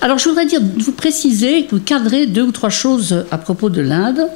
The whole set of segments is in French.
Alors je voudrais vous préciser, vous cadrer 2 ou 3 choses à propos de l'Inde.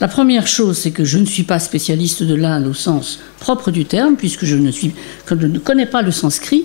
La première chose, c'est que je ne suis pas spécialiste de l'Inde au sens propre du terme, puisque je ne connais pas le sanskrit,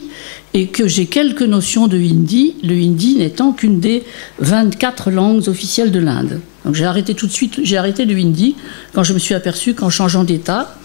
et que j'ai quelques notions de hindi, le hindi n'étant qu'une des 24 langues officielles de l'Inde. Donc j'ai arrêté tout de suite, j'ai arrêté le hindi quand je me suis aperçu qu'en changeant d'État,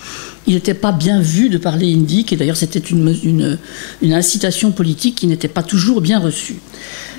il n'était pas bien vu de parler hindi, et d'ailleurs c'était une incitation politique qui n'était pas toujours bien reçue.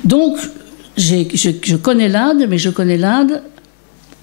Donc je connais l'Inde, mais je connais l'Inde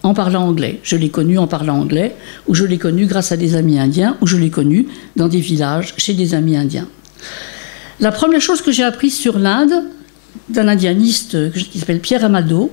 en parlant anglais. Je l'ai connue en parlant anglais, ou je l'ai connue grâce à des amis indiens, ou je l'ai connue dans des villages chez des amis indiens. La première chose que j'ai apprise sur l'Inde, d'un indianiste qui s'appelle Pierre Amado,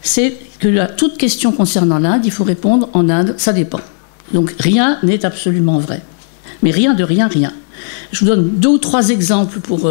c'est que à toute question concernant l'Inde, il faut répondre en Inde, ça dépend. Donc rien n'est absolument vrai. Mais rien de rien, rien. Je vous donne 2 ou 3 exemples pour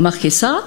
marquer ça.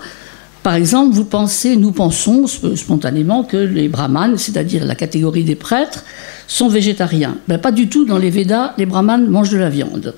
Par exemple, nous pensons spontanément que les brahmanes, c'est-à-dire la catégorie des prêtres, sont végétariens. Ben, pas du tout. Dans les Védas, les brahmanes mangent de la viande.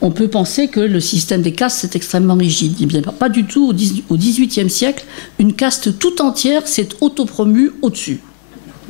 On peut penser que le système des castes est extrêmement rigide. Eh bien, pas du tout. Au XVIIIe siècle, une caste tout entière s'est autopromue au-dessus,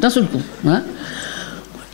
d'un seul coup. Hein.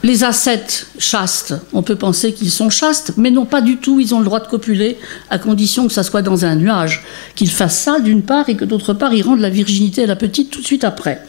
Les ascètes chastes, on peut penser qu'ils sont chastes, mais non, pas du tout. Ils ont le droit de copuler, à condition que ça soit dans un nuage. Qu'ils fassent ça, d'une part, et que d'autre part, ils rendent la virginité à la petite tout de suite après.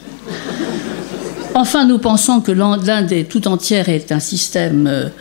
Enfin, nous pensons que l'Inde tout entière est un système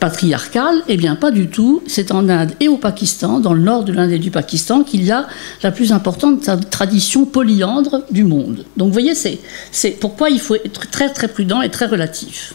patriarcal. Eh bien, pas du tout. C'est en Inde et au Pakistan, dans le nord de l'Inde et du Pakistan, qu'il y a la plus importante tradition polyandre du monde. Donc, vous voyez, c'est pourquoi il faut être très, très prudent et très relatif.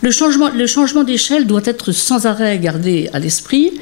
Le changement d'échelle doit être sans arrêt gardé à l'esprit.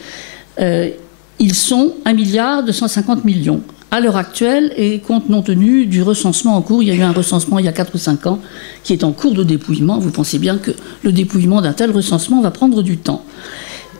Ils sont 1,250 milliard à l'heure actuelle, et compte non tenu du recensement en cours. Il y a eu un recensement il y a 4 ou 5 ans qui est en cours de dépouillement. Vous pensez bien que le dépouillement d'un tel recensement va prendre du temps.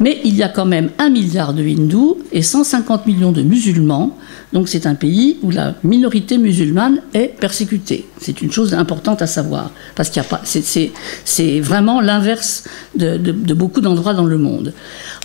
Mais il y a quand même 1 milliard de hindous et 150 millions de musulmans. Donc c'est un pays où la minorité musulmane est persécutée. C'est une chose importante à savoir, parce qu'il y a pas, c'est vraiment l'inverse de beaucoup d'endroits dans le monde.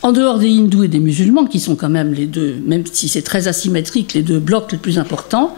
En dehors des hindous et des musulmans, qui sont quand même les deux, même si c'est très asymétrique, les 2 blocs les plus importants,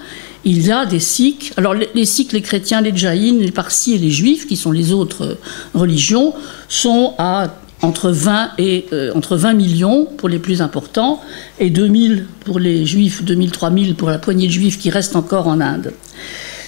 il y a des sikhs. Alors les sikhs, les chrétiens, les jaïns, les parsis et les juifs, qui sont les autres religions, sont à entre 20 millions pour les plus importants, et 2000 pour les juifs, 2000, 3000 pour la poignée de juifs qui restent encore en Inde.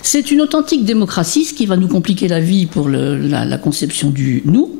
C'est une authentique démocratie, ce qui va nous compliquer la vie pour la conception du « nous ».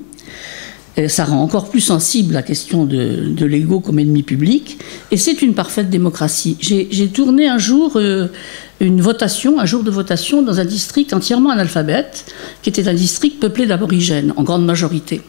Et ça rend encore plus sensible la question de l'ego comme ennemi public. Et c'est une parfaite démocratie. J'ai tourné un jour un jour de votation dans un district entièrement analphabète, qui était un district peuplé d'aborigènes, en grande majorité.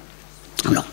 Alors,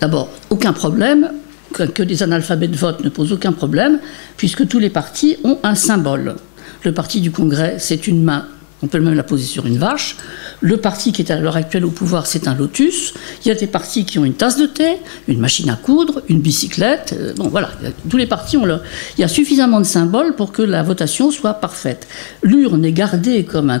d'abord, aucun problème, que les analphabètes votent ne pose aucun problème, puisque tous les partis ont un symbole. Le parti du Congrès, c'est une main, on peut même la poser sur une vache. Le parti qui est à l'heure actuelle au pouvoir, c'est un lotus. Il y a des partis qui ont une tasse de thé, une machine à coudre, une bicyclette. Bon, voilà, tous les partis ont il y a suffisamment de symboles pour que la votation soit parfaite. L'urne est gardée comme un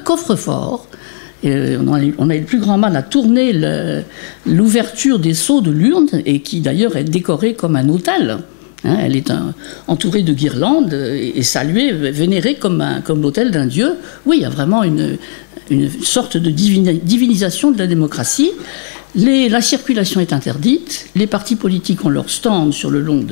coffre-fort. Et on a eu le plus grand mal à tourner l'ouverture des seaux de l'urne, et qui d'ailleurs est décorée comme un autel. Hein, elle est entourée de guirlandes et saluée, vénérée comme l'autel d'un dieu. Oui, il y a vraiment une sorte de divinisation de la démocratie. La circulation est interdite. Les partis politiques ont leur stand sur le long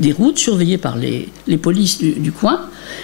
des routes, surveillés par les polices du coin.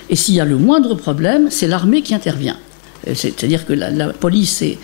Et s'il y a le moindre problème, c'est l'armée qui intervient. C'est-à-dire que la police est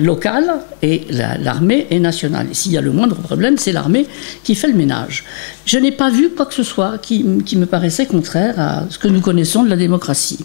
locale et l'armée est nationale. Et s'il y a le moindre problème, c'est l'armée qui fait le ménage. Je n'ai pas vu quoi que ce soit qui me paraissait contraire à ce que nous connaissons de la démocratie.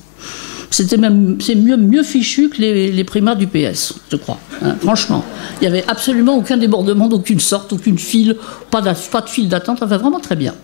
C'est mieux fichu que les primaires du PS, je crois. Hein, franchement, il n'y avait absolument aucun débordement d'aucune sorte, aucune file, pas de file d'attente, enfin vraiment très bien.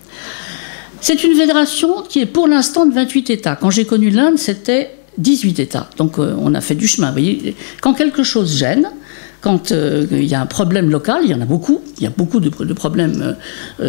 C'est une fédération qui est pour l'instant de 28 États. Quand j'ai connu l'Inde, c'était 18 États. Donc on a fait du chemin. Vous voyez, quand quelque chose gêne, quand il y a un problème local, il y en a beaucoup. Il y a beaucoup de problèmes,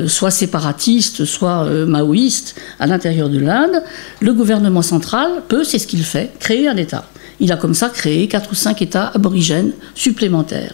soit séparatistes, soit maoïstes, à l'intérieur de l'Inde. Le gouvernement central peut, c'est ce qu'il fait, créer un État. Il a comme ça créé 4 ou 5 États aborigènes supplémentaires.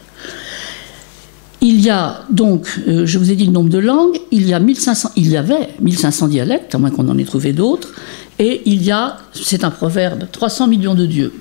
Il y a donc, je vous ai dit le nombre de langues, il y avait 1500 dialectes, à moins qu'on en ait trouvé d'autres, et il y a, c'est un proverbe, 300 millions de dieux.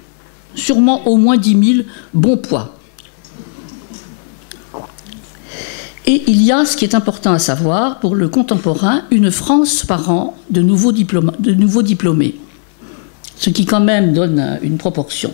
Sûrement au moins 10 000 bons poids. Et il y a, ce qui est important à savoir, pour le contemporain, une France par an de nouveaux diplômés. Ce qui quand même donne une proportion.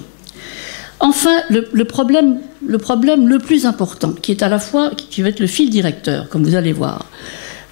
Enfin, le problème le plus important, qui est à la fois, qui va être le fil directeur, comme vous allez voir,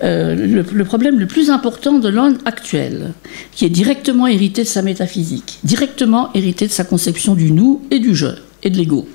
le problème le plus important de l'Inde actuelle, qui est directement hérité de sa métaphysique, directement hérité de sa conception du nous et du je, et de l'ego,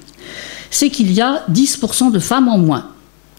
c'est qu'il y a 10% de femmes en moins,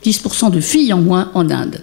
10% de filles en moins en Inde.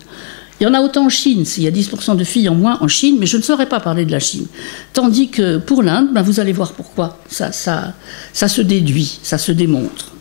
Il y en a autant en Chine, il y a 10% de filles en moins en Chine, mais je ne saurais pas parler de la Chine. Tandis que pour l'Inde, ben vous allez voir pourquoi ça se déduit, ça se démontre.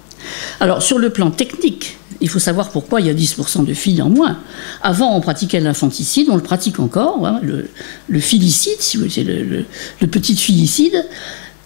Alors sur le plan technique, il faut savoir pourquoi il y a 10% de filles en moins. Avant, on pratiquait l'infanticide, on le pratique encore, hein, le filicide, si vous voulez, le petit filicide.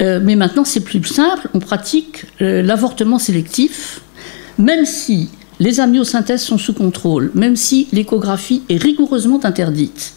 Mais maintenant, c'est plus simple, on pratique l'avortement sélectif, même si les amniosynthèses sont sous contrôle, même si l'échographie est rigoureusement interdite.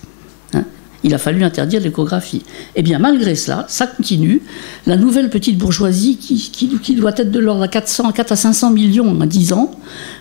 Hein, il a fallu interdire l'échographie. Eh bien, malgré cela, ça continue. La nouvelle petite bourgeoisie, qui doit être de l'ordre à 4 à 500 millions en 10 ans,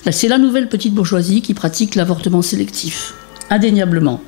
c'est la nouvelle petite bourgeoisie qui pratique l'avortement sélectif, indéniablement.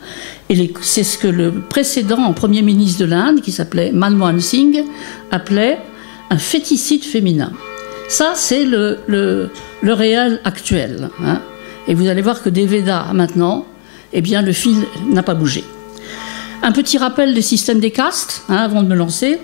Et c'est ce que le précédent Premier ministre de l'Inde, qui s'appelait Manmohan Singh, appelait un féticide féminin. Ça, c'est le réel actuel. Hein. Et vous allez voir que des Védas à maintenant, eh bien, le fil n'a pas bougé. Un petit rappel des systèmes des castes, hein, avant de me lancer.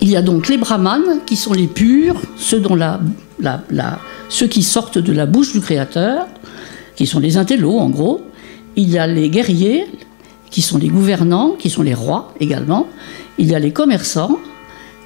Il y a donc les brahmanes, qui sont les purs, ceux qui sortent de la bouche du Créateur, qui sont les intellos, en gros. Il y a les guerriers, qui sont les gouvernants, qui sont les rois également. Il y a les commerçants.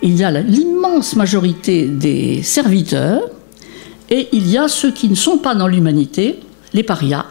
Il y a l'immense majorité des serviteurs, et il y a ceux qui ne sont pas dans l'humanité, les parias,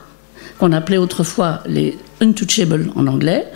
qu'on appelait autrefois les untouchables en anglais,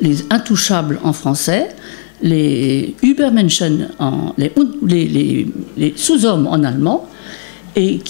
les intouchables en français, les Übermenschen, les sous-hommes en allemand, et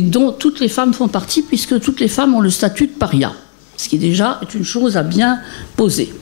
dont toutes les femmes font partie, puisque toutes les femmes ont le statut de paria, ce qui déjà est une chose à bien poser.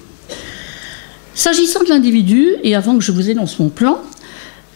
S'agissant de l'individu, et avant que je vous énonce mon plan,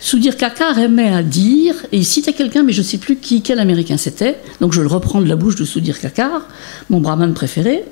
Sudhir Kakar aimait à dire, et il citait quelqu'un, mais je ne sais plus quel américain c'était, donc je le reprends de la bouche de Sudhir Kakar, mon brahmane préféré,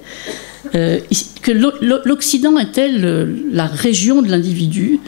que l'Occident était la région de l'individu,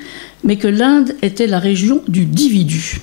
mais que l'Inde était la région du dividu.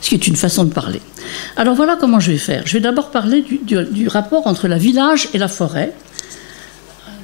Ce qui est une façon de parler. Alors voilà comment je vais faire. Je vais d'abord parler du rapport entre la village et la forêt.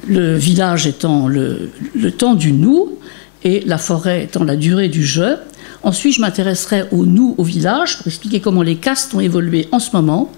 Le village étant le temps du nous et la forêt étant la durée du je. Ensuite, je m'intéresserai au nous, au village, pour expliquer comment les castes ont évolué en ce moment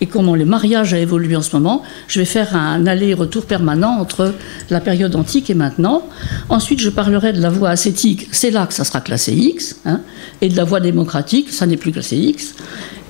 et comment le mariage a évolué en ce moment. Je vais faire un aller-retour permanent entre la période antique et maintenant. Ensuite, je parlerai de la voie ascétique, c'est là que ça sera classé X, hein, et de la voie démocratique, ça n'est plus classé X.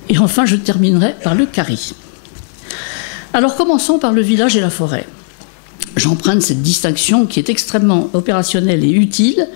Et enfin, je terminerai par le Kari. Alors, commençons par le village et la forêt. J'emprunte cette distinction qui est extrêmement opérationnelle et utile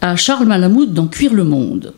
à Charles Malamud dans Cuire le monde.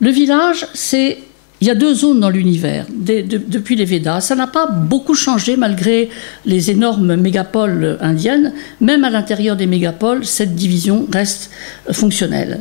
Le village, il y a 2 zones dans l'univers depuis les Védas. Ça n'a pas beaucoup changé malgré les énormes mégapoles indiennes. Même à l'intérieur des mégapoles, cette division reste fonctionnelle.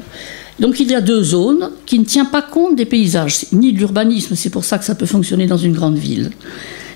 Donc il y a 2 zones qui ne tiennent pas compte des paysages, ni de l'urbanisme, c'est pour ça que ça peut fonctionner dans une grande ville.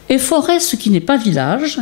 Et forêt, ce qui n'est pas village,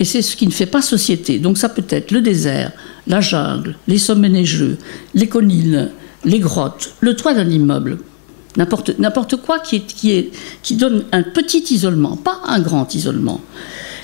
et c'est ce qui ne fait pas société. Donc ça peut être le désert, la jungle, les sommets neigeux, les collines, les grottes, le toit d'un immeuble. N'importe quoi qui donne un petit isolement, pas un grand isolement.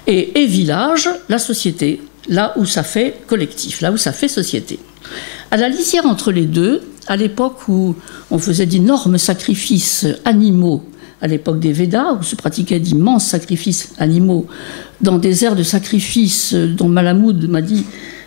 Et village, la société, là où ça fait collectif, là où ça fait société. À la lisière entre les deux, à l'époque où on faisait d'énormes sacrifices animaux, à l'époque des Védas, où se pratiquaient d'immenses sacrifices animaux, dans des aires de sacrifice dont Malamud m'a dit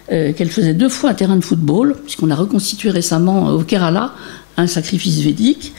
qu'elle faisait 2 fois un terrain de football, puisqu'on a reconstitué récemment au Kerala un sacrifice védique,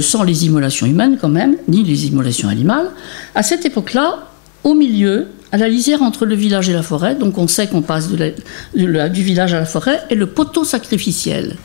sans les immolations humaines quand même, ni les immolations animales. À cette époque-là, au milieu, à la lisière entre le village et la forêt, donc on sait qu'on passe du village à la forêt, est le poteau sacrificiel.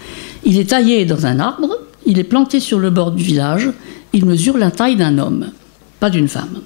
Il est taillé dans un arbre, il est planté sur le bord du village, il mesure la taille d'un homme, pas d'une femme.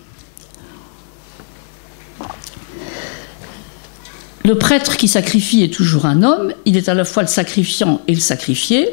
Le prêtre qui sacrifie est toujours un homme, il est à la fois le sacrifiant et le sacrifié,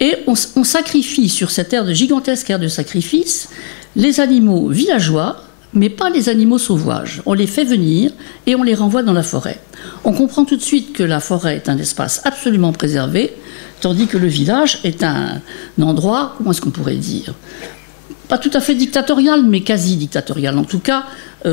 et on sacrifie sur cette gigantesque aire de sacrifice les animaux villageois, mais pas les animaux sauvages. On les fait venir et on les renvoie dans la forêt. On comprend tout de suite que la forêt est un espace absolument préservé, tandis que le village est un endroit, comment est-ce qu'on pourrait dire, pas tout à fait dictatorial, mais quasi dictatorial, en tout cas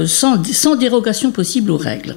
sans dérogation possible aux règles.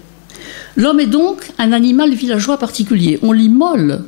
L'homme est donc un animal villageois particulier. On immole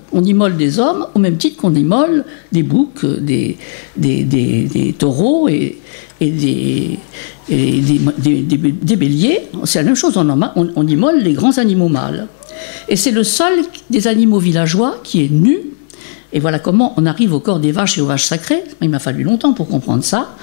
des hommes au même titre qu'on immole des boucs, des taureaux et des béliers. C'est la même chose, on immole les grands animaux mâles. Et c'est le seul des animaux villageois qui est nu. Et voilà comment on arrive au corps des vaches et aux vaches sacrées. Il m'a fallu longtemps pour comprendre ça.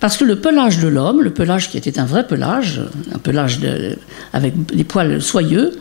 Parce que le pelage de l'homme, le pelage qui était un vrai pelage, un pelage avec des poils soyeux,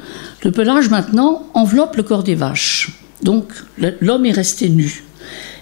le pelage maintenant enveloppe le corps des vaches. Donc l'homme est resté nu.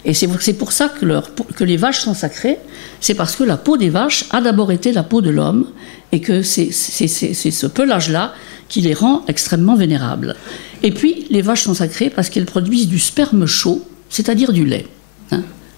Et c'est pour ça que les vaches sont sacrées, c'est parce que la peau des vaches a d'abord été la peau de l'homme, et que c'est ce pelage-là qui les rend extrêmement vénérables. Et puis les vaches sont sacrées parce qu'elles produisent du sperme chaud, c'est-à-dire du lait.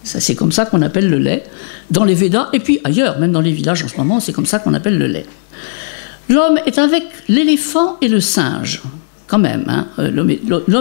C'est comme ça qu'on appelle le lait, dans les Védas, et puis ailleurs, même dans les villages en ce moment, c'est comme ça qu'on appelle le lait. L'homme est avec l'éléphant et le singe, quand même. L'homme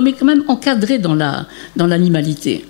est quand même encadré dans l'animalité.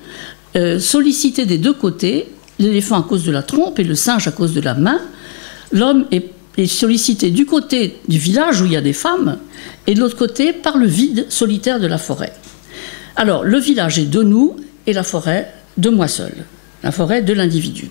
Sollicité des deux côtés, l'éléphant à cause de la trompe et le singe à cause de la main, l'homme est sollicité du côté du village où il y a des femmes, et de l'autre côté par le vide solitaire de la forêt. Alors, le village est de nous, et la forêt de moi seul, la forêt de l'individu.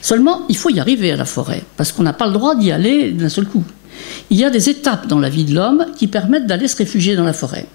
Seulement, il faut y arriver à la forêt, parce qu'on n'a pas le droit d'y aller d'un seul coup. Il y a des étapes dans la vie de l'homme qui permettent d'aller se réfugier dans la forêt.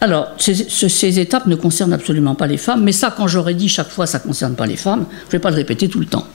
Alors, ces étapes ne concernent absolument pas les femmes, mais ça, quand j'aurais dit chaque fois, ça ne concerne pas les femmes, je ne vais pas le répéter tout le temps.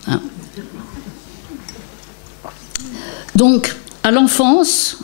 Donc, à l'enfance,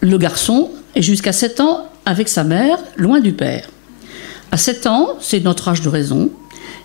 le garçon est jusqu'à 7 ans avec sa mère, loin du père. À 7 ans, c'est notre âge de raison,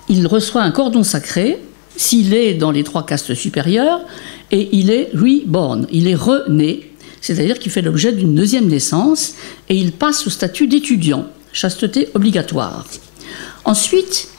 il reçoit un cordon sacré, s'il est dans les 3 castes supérieures, et il est reborn, il est rené, c'est-à-dire qu'il fait l'objet d'une deuxième naissance, et il passe au statut d'étudiant, chasteté obligatoire. Ensuite,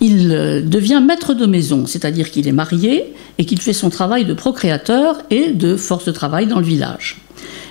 il devient maître de maison, c'est-à-dire qu'il est marié et qu'il fait son travail de procréateur et de force de travail dans le village.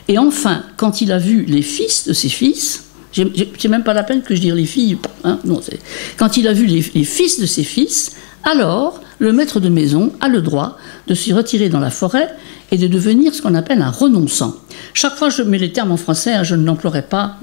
Et enfin, quand il a vu les fils de ses fils, c'est même pas la peine que je dise les filles, non, quand il a vu les fils de ses fils, alors le maître de maison a le droit de se retirer dans la forêt et de devenir ce qu'on appelle un renonçant. Chaque fois je mets les termes en français, je ne l'emploierai pas,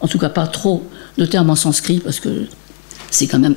en tout cas pas trop de termes en sanskrit, parce que c'est quand même,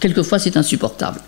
quelquefois c'est insupportable.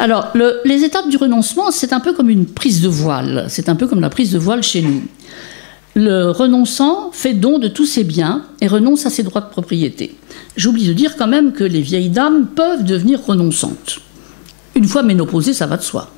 Alors, les étapes du renoncement, c'est un peu comme une prise de voile, c'est un peu comme la prise de voile chez nous. Le renonçant fait don de tous ses biens et renonce à ses droits de propriété. J'oublie de dire quand même que les vieilles dames peuvent devenir renonçantes. Une fois ménopausées, ça va de soi.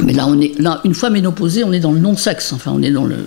Mais là, une fois ménopausée, on est dans le non-sexe. Enfin, on est dans le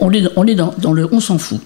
on s'en fout.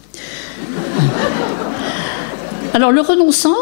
Alors, le renonçant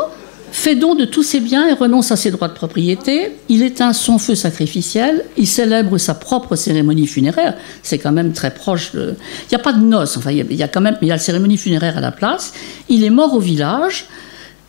fait don de tous ses biens et renonce à ses droits de propriété. Il éteint son feu sacrificiel. Il célèbre sa propre cérémonie funéraire. C'est quand même très proche. Il n'y a pas de noces. Enfin, il y a la cérémonie funéraire à la place. Il est mort au village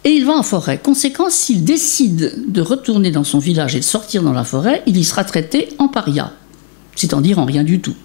et il va en forêt. Conséquence, s'il décide de retourner dans son village et de sortir dans la forêt, il y sera traité en paria, c'est-à-dire en rien du tout.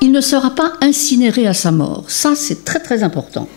Il ne sera pas incinéré à sa mort. Ça, c'est très très important.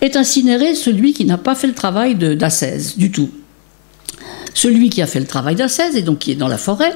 Est incinéré celui qui n'a pas fait le travail d'ascèse du tout. Celui qui a fait le travail d'ascèse et donc qui est dans la forêt,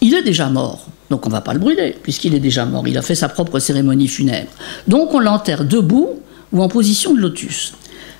il est déjà mort. Donc on ne va pas le brûler, puisqu'il est déjà mort. Il a fait sa propre cérémonie funèbre. Donc on l'enterre debout ou en position de lotus.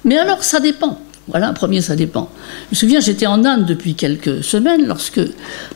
Mais alors ça dépend. Voilà, premier, ça dépend. Je me souviens, j'étais en Inde depuis quelques semaines, lorsque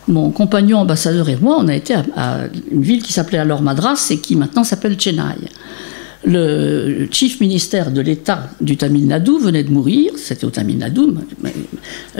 mon compagnon ambassadeur et moi, on a été à une ville qui s'appelait alors Madras et qui maintenant s'appelle Chennai. Le chief ministère de l'État du Tamil Nadu venait de mourir, c'était au Tamil Nadu,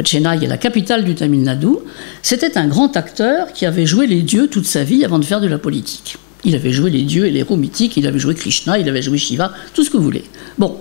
Chennai est la capitale du Tamil Nadu. C'était un grand acteur qui avait joué les dieux toute sa vie avant de faire de la politique. Il avait joué les dieux et les héros mythiques, il avait joué Krishna, il avait joué Shiva, tout ce que vous voulez. Bon.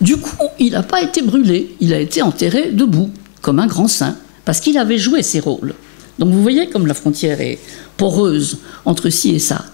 Du coup, il n'a pas été brûlé, il a été enterré debout, comme un grand saint, parce qu'il avait joué ses rôles. Donc vous voyez comme la frontière est poreuse entre ci et ça.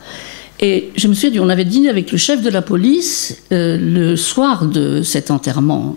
Et je me suis dit, on avait dîné avec le chef de la police le soir de cet enterrement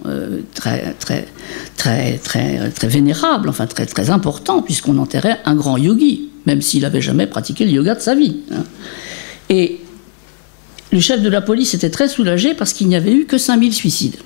très vénérable, enfin très important, puisqu'on enterrait un grand yogi, même s'il n'avait jamais pratiqué le yoga de sa vie. Hein. Et le chef de la police était très soulagé parce qu'il n'y avait eu que 5000 suicides.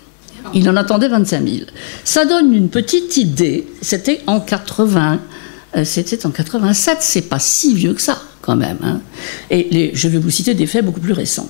Il en attendait 25 000. Ça donne une petite idée, c'était en 87, c'est pas si vieux que ça, quand même. Hein. Et je vais vous citer des faits beaucoup plus récents.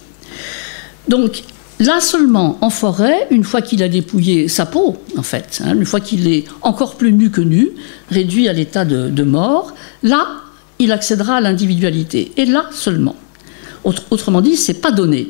Donc, là seulement, en forêt, une fois qu'il a dépouillé sa peau, en fait, hein, une fois qu'il est encore plus nu que nu, réduit à l'état de mort, là, il accédera à l'individualité. Et là seulement. Autrement dit, c'est pas donné.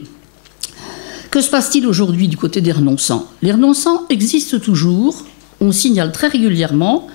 Que se passe-t-il aujourd'hui du côté des renonçants? Les renonçants existent toujours, on signale très régulièrement.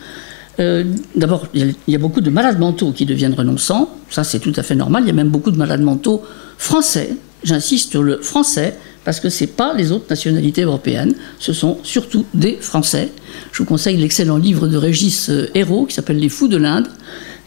D'abord, il y a beaucoup de malades mentaux qui deviennent renonçants, ça c'est tout à fait normal, il y a même beaucoup de malades mentaux français, j'insiste sur le français, parce que ce n'est pas les autres nationalités européennes, ce sont surtout des Français. Je vous conseille l'excellent livre de Régis Hérault qui s'appelle « Les fous de l'Inde ».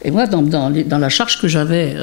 Et moi, dans la charge que j'avais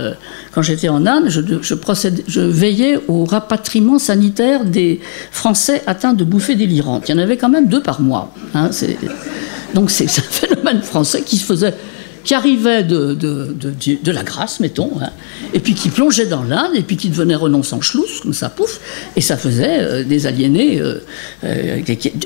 quand j'étais en Inde, je veillais au rapatriement sanitaire des Français atteints de bouffées délirantes. Il y en avait quand même 2 par mois. Hein, donc c'est un phénomène français qui arrivait de la Grâce, mettons, hein, et puis qui plongeait dans l'Inde, et puis qui devenait renonçant schlouss, comme ça, pouf, et ça faisait des aliénés.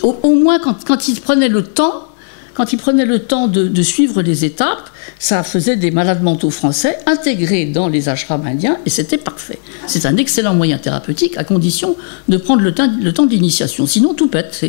Au moins, quand ils prenaient le temps, de suivre les étapes, ça faisait des malades mentaux français intégrés dans les ashrams indiens, et c'était parfait. C'est un excellent moyen thérapeutique, à condition de prendre le temps de l'initiation. Sinon, tout pète.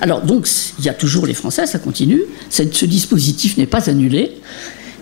Alors, donc, il y a toujours les Français, ça continue. Ce dispositif n'est pas annulé.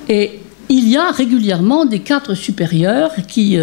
Et il y a régulièrement des cadres supérieurs qui,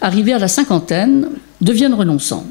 arrivés à la cinquantaine, deviennent renonçants.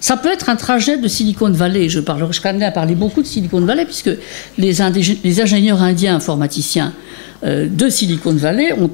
Ça peut être un trajet de Silicon Valley. Je serais amené à parler beaucoup de Silicon Valley, puisque les ingénieurs indiens informaticiens de Silicon Valley ont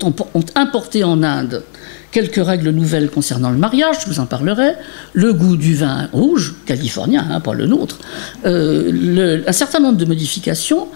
importé en Inde quelques règles nouvelles concernant le mariage, je vous en parlerai, le goût du vin rouge, californien, hein, pas le nôtre, un certain nombre de modifications,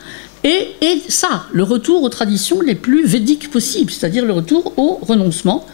et ça, le retour aux traditions les plus védiques possibles, c'est-à-dire le retour au renoncement,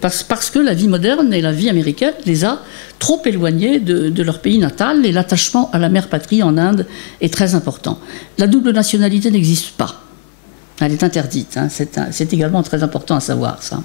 parce que la vie moderne et la vie américaine les a trop éloignés de leur pays natal, et l'attachement à la mère patrie en Inde est très important. La double nationalité n'existe pas. Elle est interdite. Hein, c'est également très important à savoir, ça.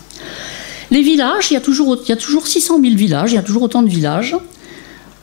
Les villages, il y a toujours 600 000 villages, il y a toujours autant de villages.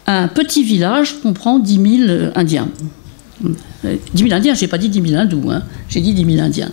Un petit village comprend 10 000 Indiens. 10 000 Indiens, je n'ai pas dit 10 000 hindous, hein, j'ai dit 10 000 Indiens.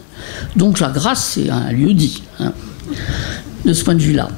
Donc la Grâce, c'est un lieu dit, hein, de ce point de vue-là.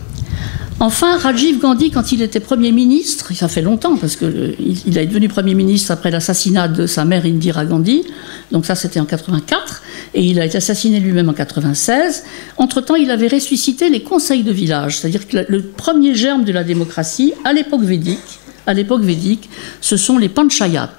Enfin, Rajiv Gandhi, quand il était Premier ministre, ça fait longtemps, parce qu'il est devenu Premier ministre après l'assassinat de sa mère Indira Gandhi, donc ça c'était en 84, et il a été assassiné lui-même en 96. Entre-temps, il avait ressuscité les conseils de village, c'est-à-dire que le premier germe de la démocratie, à l'époque védique, ce sont les panchayats.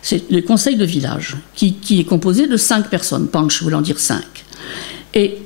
C'est le conseil de village, qui est composé de 5 personnes, panch voulant dire 5. Et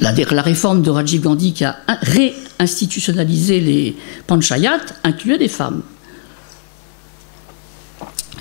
la réforme de Rajiv Gandhi qui a réinstitutionnalisé les panchayats incluait des femmes.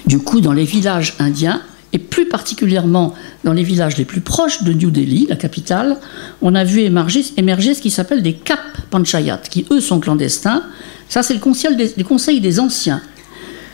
Du coup, dans les villages indiens, et plus particulièrement dans les villages les plus proches de New Delhi, la capitale, on a vu émerger ce qui s'appelle des Kap Panchayats, qui eux sont clandestins. Ça, c'est le conseil des anciens,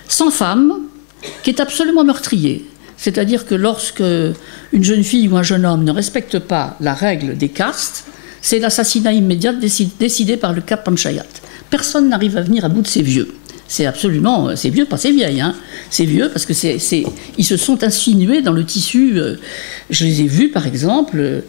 sans femmes, qui est absolument meurtrier. C'est-à-dire que lorsque une jeune fille ou un jeune homme ne respecte pas la règle des castes, c'est l'assassinat immédiat décidé par le Kap Panchayat. Personne n'arrive à venir à bout de ces vieux. C'est vieux, pas c'est vieille, hein. C'est vieux parce que ils se sont insinués dans le tissu. Je les ai vus, par exemple,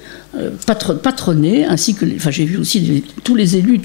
patronner, ainsi que, enfin, j'ai vu aussi les élus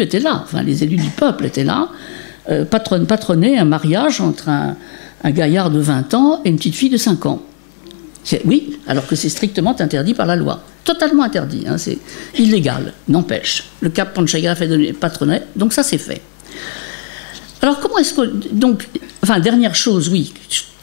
étaient là, enfin, les élus du peuple étaient là, patronner un mariage entre un gaillard de 20 ans et une petite fille de 5 ans. Oui, alors que c'est strictement interdit par la loi. Totalement interdit, hein, c'est illégal, n'empêche. Le Kap Panchayat fait donner patronnet, donc ça c'est fait. Alors comment est-ce que... Donc, enfin, dernière chose, oui,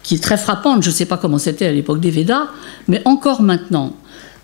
qui est très frappante, je ne sais pas comment c'était à l'époque des Védas, mais encore maintenant,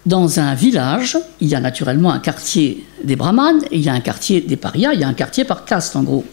dans un village, il y a naturellement un quartier des brahmanes, et il y a un quartier des parias, il y a un quartier par caste en gros.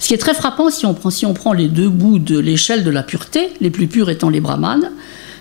Ce qui est très frappant, si on prend les deux bouts de l'échelle de la pureté, les plus purs étant les brahmanes,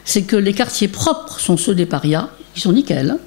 c'est que les quartiers propres sont ceux des parias, qui sont nickel,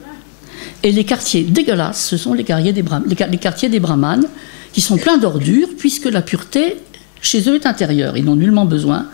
et les quartiers dégueulasses, ce sont les quartiers des brahmanes, qui sont pleins d'ordures, puisque la pureté, chez eux, est intérieure. Ils n'ont nullement besoin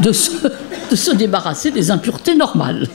de se débarrasser des impuretés normales.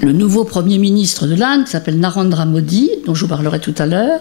Le nouveau Premier ministre de l'Inde, qui s'appelle Narendra Modi, dont je vous parlerai tout à l'heure,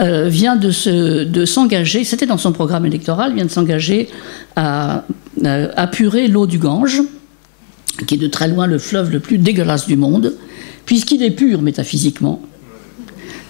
vient de s'engager, c'était dans son programme électoral, vient de s'engager à apurer l'eau du Gange, qui est de très loin le fleuve le plus dégueulasse du monde, puisqu'il est pur métaphysiquement.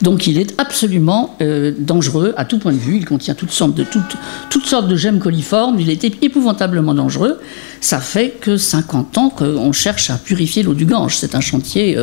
Donc il est absolument dangereux à tout point de vue. Il contient toutes sortes de gemmes coliformes. Il est épouvantablement dangereux. Ça fait que 50 ans qu'on cherche à purifier l'eau du Gange. C'est un chantier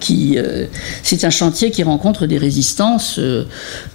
qui rencontre des résistances.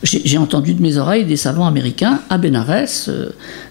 J'ai entendu de mes oreilles des savants américains à Bénarès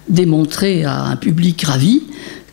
démontrer à un public ravi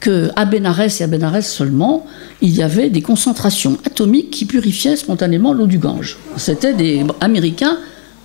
qu'à Bénarès et à Bénarès seulement, il y avait des concentrations atomiques qui purifiaient spontanément l'eau du Gange. C'était des Américains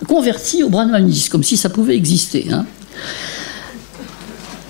convertis au brahmanisme, comme si ça pouvait exister. Hein.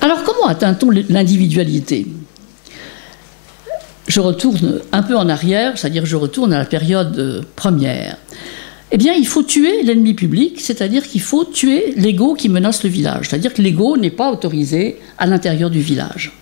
Alors comment atteint-on l'individualité ? Je retourne un peu en arrière, c'est-à-dire je retourne à la période première. Eh bien, il faut tuer l'ennemi public, c'est-à-dire qu'il faut tuer l'ego qui menace le village. C'est-à-dire que l'ego n'est pas autorisé à l'intérieur du village.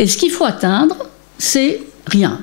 Et ce qu'il faut atteindre, c'est rien.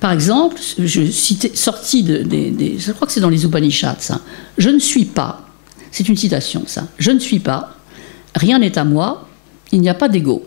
Par exemple, je crois que c'est dans les Upanishads, ça. Je ne suis pas, c'est une citation, ça. Je ne suis pas, rien n'est à moi, il n'y a pas d'ego.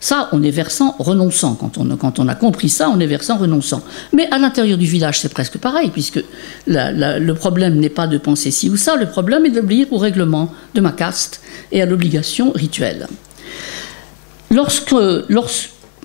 Ça, on est versant renonçant. Quand on a compris ça, on est versant renonçant. Mais à l'intérieur du village, c'est presque pareil, puisque le problème n'est pas de penser ci ou ça, le problème est d'obéir au règlement de ma caste et à l'obligation rituelle.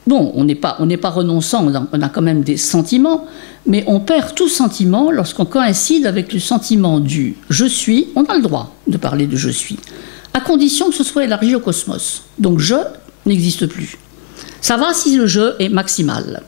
Bon, on n'est pas renonçant, on a quand même des sentiments, mais on perd tout sentiment lorsqu'on coïncide avec le sentiment du « je suis », on a le droit de parler de « je suis », à condition que ce soit élargi au cosmos. Donc « je » n'existe plus. Ça va si le « je » est maximal.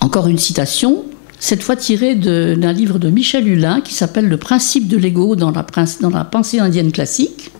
Encore une citation, cette fois tirée d'un livre de Michel Hulin qui s'appelle « Le principe de l'ego dans la pensée indienne classique ».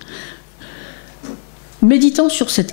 Méditant sur cet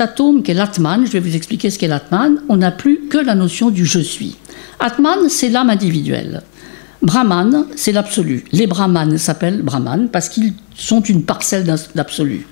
atome qu'est l'Atman, je vais vous expliquer ce qu'est l'Atman, on n'a plus que la notion du « je suis ». Atman, c'est l'âme individuelle. Brahman, c'est l'absolu. Les brahmanes s'appellent brahmanes parce qu'ils sont une parcelle d'absolu.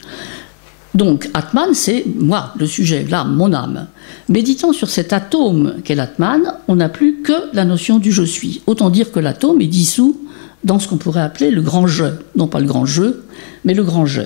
Donc, Atman, c'est moi, le sujet, l'âme, mon âme. Méditant sur cet atome qu'est l'Atman, on n'a plus que la notion du « je suis ». Autant dire que l'atome est dissous dans ce qu'on pourrait appeler le grand « je ». Non pas le grand « jeu », mais le grand « je ».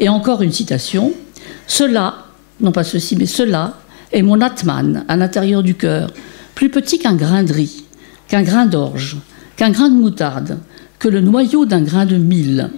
Et encore une citation, « Cela, non pas ceci, mais cela, est mon Atman à l'intérieur du cœur, plus petit qu'un grain de riz, qu'un grain d'orge, qu'un grain de moutarde, que le noyau d'un grain de mil.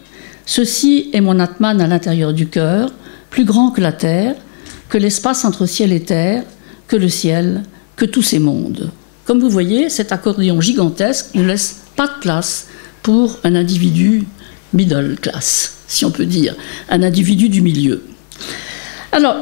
Ceci est mon Atman à l'intérieur du cœur, plus grand que la terre, que l'espace entre ciel et terre, que le ciel, que tous ces mondes. » Comme vous voyez, cet accordéon gigantesque ne laisse pas de place pour un individu middle class, si on peut dire, un individu du milieu. Alors,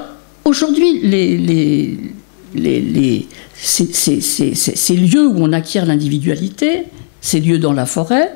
aujourd'hui, ces lieux où on acquiert l'individualité, ces lieux dans la forêt,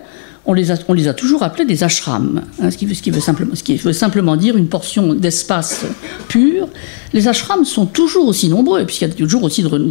on les a toujours appelés des ashrams, hein, ce qui veut simplement dire une portion d'espace pur. Les ashrams sont toujours aussi nombreux, puisqu'il y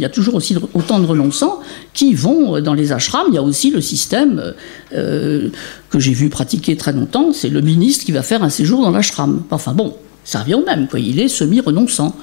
a toujours aussi autant de renonçants qui vont dans les ashrams. Il y a aussi le système que j'ai vu pratiquer très longtemps, c'est le ministre qui va faire un séjour dans l'ashram. Enfin bon, ça revient au même, quoi. Il est semi-renonçant.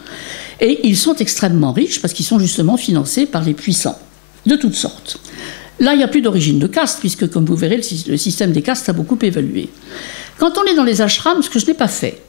Et ils sont extrêmement riches parce qu'ils sont justement financés par les puissants, de toutes sortes. Là, il n'y a plus d'origine de caste, puisque, comme vous verrez, le système des castes a beaucoup évolué. Quand on est dans les ashrams, ce que je n'ai pas fait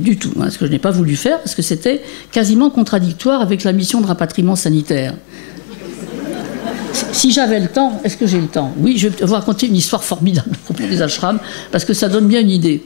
du tout, ce que je n'ai pas voulu faire, parce que c'était quasiment contradictoire avec la mission de rapatriement sanitaire. Si j'avais le temps, est-ce que j'ai le temps? Oui, je vais vous raconter une histoire formidable à propos des ashrams, parce que ça donne bien une idée.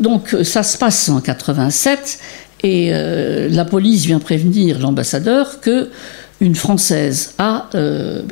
Donc, ça se passe en 87, et la police vient prévenir l'ambassadeur que une Française a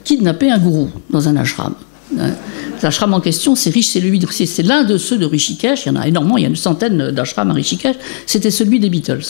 kidnappé un gourou dans un ashram. L'ashram en question, c'est l'un de ceux de Rishikesh. Il y en a énormément, il y a une centaine d'ashrams à Rishikesh. C'était celui des Beatles.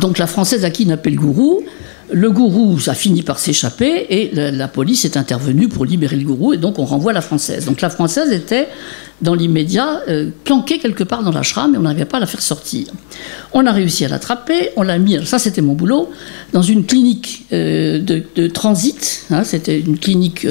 Donc la Française a kidnappé le gourou. Le gourou, ça finit par s'échapper et la police est intervenue pour libérer le gourou et donc on renvoie la Française. Donc la Française était dans l'immédiat planquée quelque part dans l'ashram et on n'arrivait pas à la faire sortir. On a réussi à l'attraper, on l'a mis, ça c'était mon boulot, dans une clinique de transit. Hein, c'était une clinique,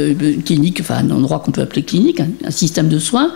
enfin un endroit qu'on peut appeler clinique, un système de soins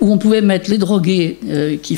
où on pouvait mettre les drogués qui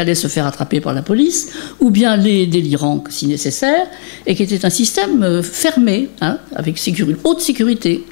allaient se faire attraper par la police, ou bien les délirants si nécessaire, et qui était un système fermé, hein, avec haute sécurité.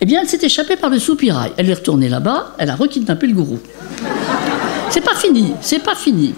Eh bien, elle s'est échappée par le soupirail. Elle est retournée là-bas, elle a rekidnappé le gourou. C'est pas fini, c'est pas fini.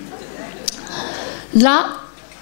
Là,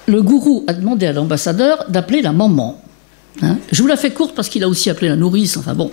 le gourou a demandé à l'ambassadeur d'appeler la maman. Hein, je vous la fais courte parce qu'il a aussi appelé la nourrice, enfin bon.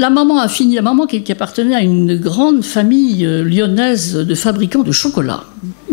La maman qui appartenait à une grande famille lyonnaise de fabricants de chocolat.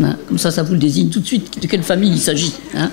Hein, comme ça vous le désigne tout de suite de quelle famille il s'agit. Hein.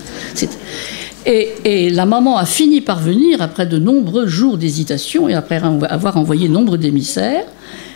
Et la maman a fini par venir après de nombreux jours d'hésitation et après avoir envoyé nombre d'émissaires.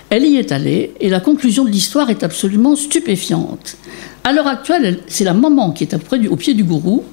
Elle y est allée et la conclusion de l'histoire est absolument stupéfiante. À l'heure actuelle, c'est la maman qui est au pied du gourou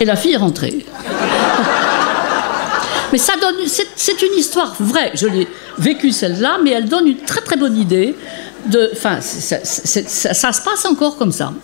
et la fille est rentrée. Mais ça donne, c'est une histoire vraie. Je l'ai vécue celle-là, mais elle donne une très très bonne idée de. Enfin, ça se passe encore comme ça.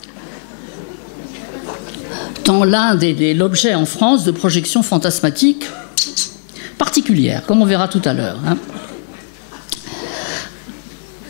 Dans l'un l'objet en France de projection fantasmatique particulière, comme on verra tout à l'heure. Hein.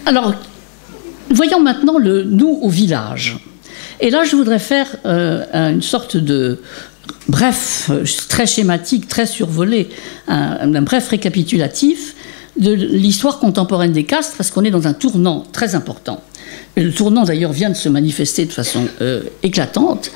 Alors, voyons maintenant nous au village. Et là, je voudrais faire une sorte de bref, très schématique, très survolé, un bref récapitulatif de l'histoire contemporaine des castes, parce qu'on est dans un tournant très important. Et le tournant, d'ailleurs, vient de se manifester de façon éclatante.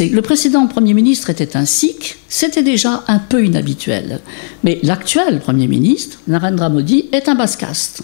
Le précédent Premier ministre était un sikh, c'était déjà un peu inhabituel. Mais l'actuel Premier ministre, Narendra Modi, est un basse caste.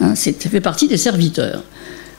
Hein, fait partie des serviteurs.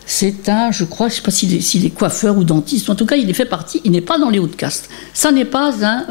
C'est je ne sais pas s'il est coiffeur ou dentiste, en tout cas il fait partie, il n'est pas dans les hautes castes. Ça n'est pas un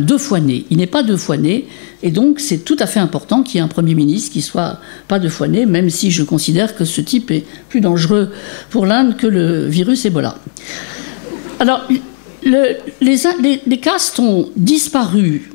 deux fois né, il n'est pas deux fois né, et donc c'est tout à fait important qu'il y ait un Premier ministre qui soit pas deux fois né, même si je considère que ce type est plus dangereux pour l'Inde que le virus Ebola. Alors, les castes ont disparu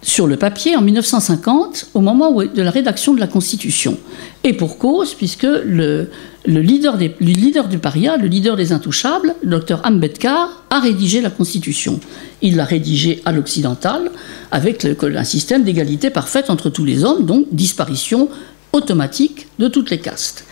sur le papier en 1950, au moment de la rédaction de la Constitution. Et pour cause, puisque le leader du paria, le leader des intouchables, le docteur Ambedkar, a rédigé la Constitution. Il l'a rédigée à l'occidental, avec un système d'égalité parfaite entre tous les hommes, donc disparition automatique de toutes les castes.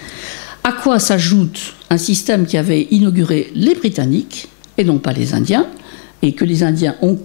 À quoi s'ajoute un système qui avait inauguré les Britanniques, et non pas les Indiens, et que les Indiens ont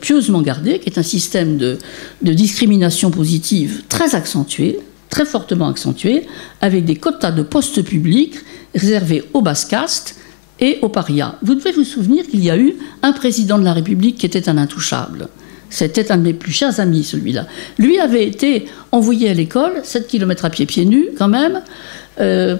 pieusement gardé, qui est un système de discrimination positive très accentué, très fortement accentué, avec des quotas de postes publics réservés aux basses castes et aux parias. Vous devez vous souvenir qu'il y a eu un président de la République qui était un intouchable. C'était un de mes plus chers amis, celui-là. Lui avait été envoyé à l'école, 7 km à pieds nus, quand même,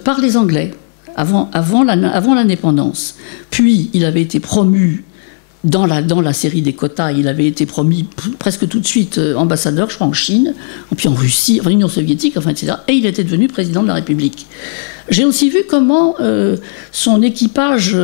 par les Anglais, avant l'indépendance. Puis, il avait été promu dans la série des quotas, il avait été promis presque tout de suite ambassadeur, je crois, en Chine, puis en Russie, en Union soviétique, enfin, etc. Et il était devenu président de la République. J'ai aussi vu comment son équipage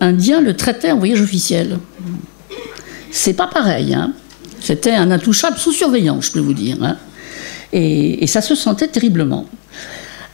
indien le traitait en voyage officiel. C'est pas pareil, hein. C'était un intouchable sous surveillance, je peux vous dire. Hein. Et ça se sentait terriblement.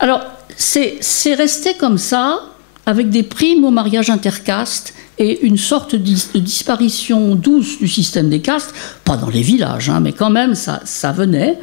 Alors, c'est resté comme ça, avec des primes au mariage intercaste, et une sorte de disparition douce du système des castes, pas dans les villages, hein, mais quand même, ça venait.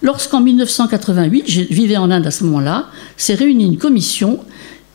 Lorsqu'en 1988, je vivais en Inde à ce moment-là, s'est réunie une commission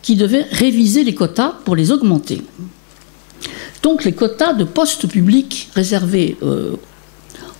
qui devait réviser les quotas pour les augmenter. Donc les quotas de postes publics réservés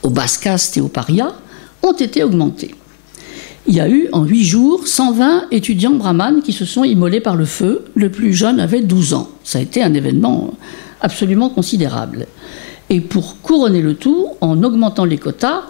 aux basses castes et aux parias ont été augmentés. Il y a eu, en 8 jours, 120 étudiants brahmanes qui se sont immolés par le feu. Le plus jeune avait 12 ans. Ça a été un événement absolument considérable. Et pour couronner le tout, en augmentant les quotas,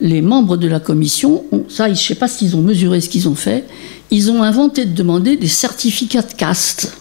les membres de la commission, je ne sais pas s'ils ont mesuré ce qu'ils ont fait, ils ont inventé de demander des certificats de caste.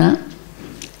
Hein,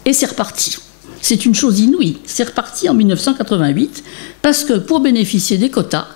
et c'est reparti. C'est une chose inouïe. C'est reparti en 1988, parce que pour bénéficier des quotas,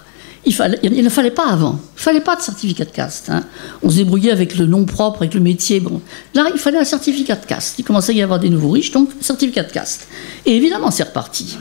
il ne fallait pas avant. Il ne fallait pas de certificat de caste. Hein. On se débrouillait avec le nom propre, avec le métier. Bon. Là, il fallait un certificat de caste. Il commençait à y avoir des nouveaux riches, donc certificat de caste. Et évidemment, c'est reparti.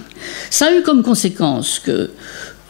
Ça a eu comme conséquence que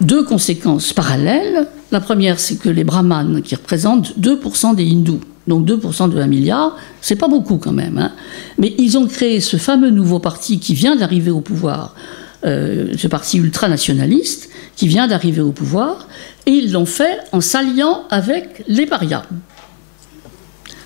deux conséquences parallèles. La première, c'est que les brahmanes, qui représentent 2% des hindous, donc 2% de 1 milliard, c'est pas beaucoup quand même. Hein. Mais ils ont créé ce fameux nouveau parti qui vient d'arriver au pouvoir, ce parti ultranationaliste, qui vient d'arriver au pouvoir, et ils l'ont fait en s'alliant avec les parias,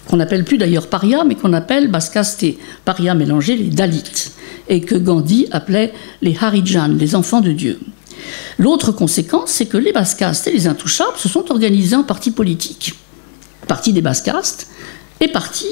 qu'on n'appelle plus d'ailleurs parias, mais qu'on appelle basse-caste et parias mélangés, les Dalits, et que Gandhi appelait les Harijan, les enfants de Dieu. L'autre conséquence, c'est que les basse-castes et les intouchables se sont organisés en partis politiques. Parti des basse-castes et parti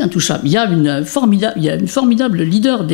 intouchable. Il y a une formidable leader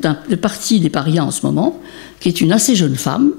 d'un parti des parias en ce moment, qui est une assez jeune femme,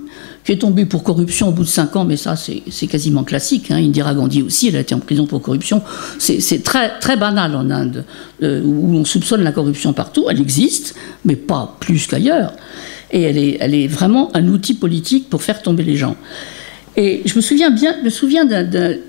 qui est tombée pour corruption au bout de 5 ans, mais ça c'est quasiment classique. Hein. Indira Gandhi aussi, elle a été en prison pour corruption. C'est très, très banal en Inde, où on soupçonne la corruption partout. Elle existe, mais pas plus qu'ailleurs. Et elle est vraiment un outil politique pour faire tomber les gens. Et je me souviens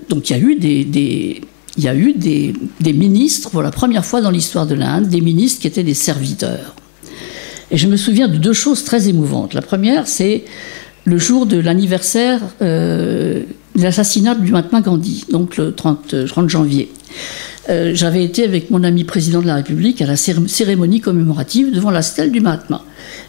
donc il y a eu des ministres, pour la première fois dans l'histoire de l'Inde, des ministres qui étaient des serviteurs. Et je me souviens de 2 choses très émouvantes. La première, c'est le jour de l'anniversaire de l'assassinat du Mahatma Gandhi, donc le 30 janvier. J'avais été avec mon ami président de la République à la cérémonie commémorative devant la stèle du Mahatma.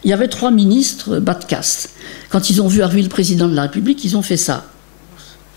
Il y avait 3 ministres bas de caste. Quand ils ont vu arriver le président de la République, ils ont fait ça.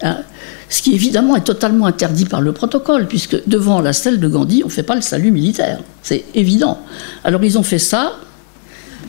Hein, ce qui évidemment est totalement interdit par le protocole, puisque devant la stèle de Gandhi, on ne fait pas le salut militaire. C'est évident. Alors ils ont fait ça,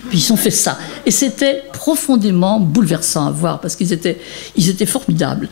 puis ils ont fait ça. Et c'était profondément bouleversant à voir, parce qu'ils étaient formidables.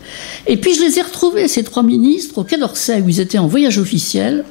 Et puis je les ai retrouvés, ces 3 ministres, au Quai d'Orsay, où ils étaient en voyage officiel.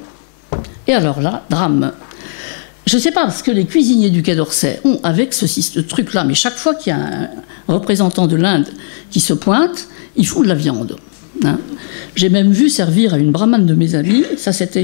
Et alors là, drame. Je ne sais pas, parce que les cuisiniers du Quai d'Orsay ont, avec ce truc-là, mais chaque fois qu'il y a un représentant de l'Inde qui se pointe, ils font de la viande. Hein. J'ai même vu servir à une brahmane de mes amis, ça c'était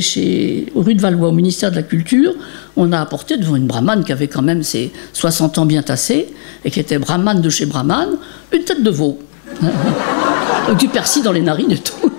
rue de Valois, au ministère de la Culture, on a apporté devant une brahmane qui avait quand même ses 60 ans bien tassés, et qui était brahmane de chez brahmane, une tête de veau. Hein. Du persil dans les narines et tout.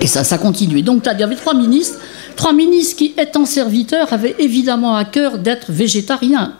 Et ça continuait. Donc il y avait 3 ministres qui, étant serviteurs, avaient évidemment à cœur d'être végétariens.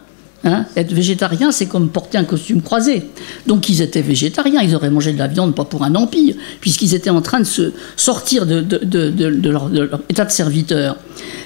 Hein, être végétarien, c'est comme porter un costume croisé. Donc ils étaient végétariens, ils auraient mangé de la viande, pas pour un empire, puisqu'ils étaient en train de se sortir de leur état de serviteur.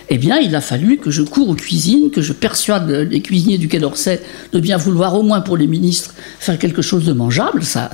Eh bien, il a fallu que je cours aux cuisines, que je persuade les cuisiniers du Quai d'Orsay de bien vouloir, au moins pour les ministres, faire quelque chose de mangeable. Ça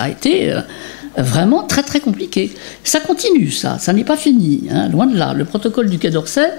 a été vraiment très très compliqué. Ça continue, ça n'est pas fini, hein, loin de là. Le protocole du Quai d'Orsay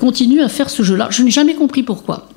continue à faire ce jeu-là. Je n'ai jamais compris pourquoi.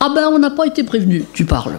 Ah ben, on n'a pas été prévenu, tu parles.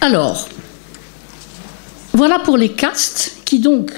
Alors, voilà pour les castes qui donc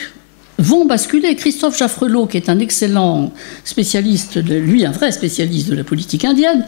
vont basculer. Christophe Jaffrelot, qui est un excellent spécialiste, un vrai spécialiste de la politique indienne,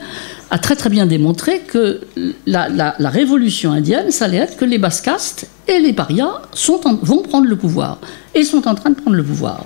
a très très bien démontré que la révolution indienne, ça allait être que les basses castes et les parias vont prendre le pouvoir, et sont en train de prendre le pouvoir.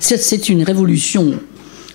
C'est une révolution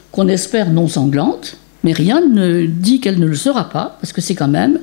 qu'on espère non sanglante, mais rien ne dit qu'elle ne le sera pas, parce que c'est quand même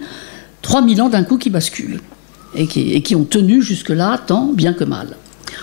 3000 ans d'un coup qui basculent, et qui ont tenu jusque-là tant bien que mal.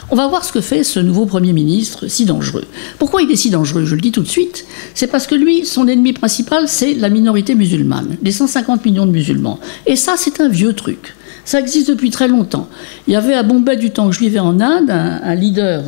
On va voir ce que fait ce nouveau Premier ministre si dangereux. Pourquoi il est si dangereux? Je le dis tout de suite. C'est parce que lui, son ennemi principal, c'est la minorité musulmane, les 150 millions de musulmans. Et ça, c'est un vieux truc. Ça existe depuis très longtemps. Il y avait à Bombay, du temps que je vivais en Inde, un leader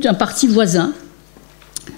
d'un parti voisin.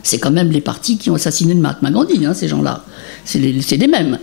C'est quand même les partis qui ont assassiné le Mahatma Gandhi, hein, ces gens-là. C'est les mêmes.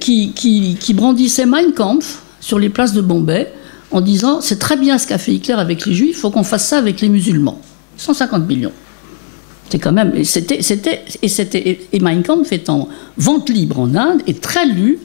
Qui brandissaient Mein Kampf sur les places de Bombay en disant « c'est très bien ce qu'a fait Hitler avec les Juifs, il faut qu'on fasse ça avec les musulmans ». 150 millions. C'est quand même... Et Mein Kampf est en vente libre en Inde et très lu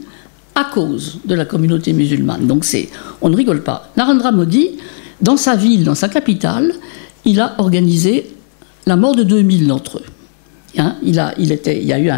à cause de la communauté musulmane. Donc on ne rigole pas. Narendra Modi, dans sa ville, dans sa capitale, il a organisé la mort de 2000 d'entre eux. Hein, il y a eu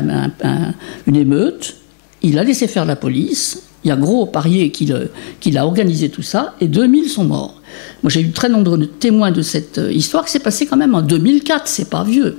une émeute, il a laissé faire la police, il y a gros parier qu'il a organisé tout ça, et 2000 sont morts. Moi, j'ai eu très nombreux témoins de cette histoire qui s'est passée quand même en 2004, c'est pas vieux.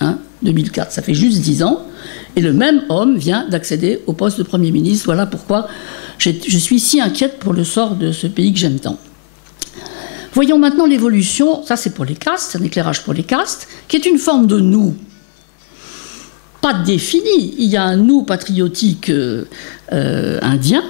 Hein, 2004, ça fait juste 10 ans. Et le même homme vient d'accéder au poste de Premier ministre. Voilà pourquoi je suis si inquiète pour le sort de ce pays que j'aime tant. Voyons maintenant l'évolution, ça c'est pour les castes, un éclairage pour les castes, qui est une forme de nous, pas définie. Il y a un nous patriotique indien,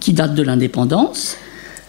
qui date de l'indépendance,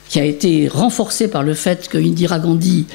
qui a été renforcé par le fait que Indira Gandhi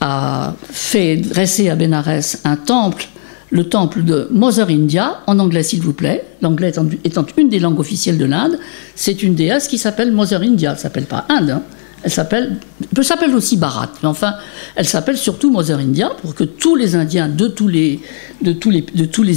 a fait dresser à Bénarès un temple, le temple de Mother India, en anglais s'il vous plaît, l'anglais étant une des langues officielles de l'Inde. C'est une déesse qui s'appelle Mother India, elle ne s'appelle pas Inde, hein. Elle peut s'appeler aussi Bharat, mais enfin, elle s'appelle surtout Mother India pour que tous les Indiens de tous les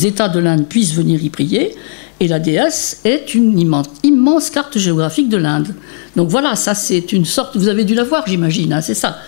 États de l'Inde puissent venir y prier. Et la déesse est une immense carte géographique de l'Inde. Donc voilà, ça c'est une sorte, vous avez dû la voir j'imagine, hein, c'est ça.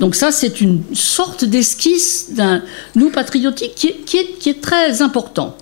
Donc ça c'est une sorte d'esquisse d'un nous patriotique qui est très important.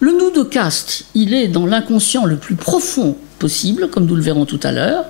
Le nous de caste, il est dans l'inconscient le plus profond possible, comme nous le verrons tout à l'heure,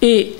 et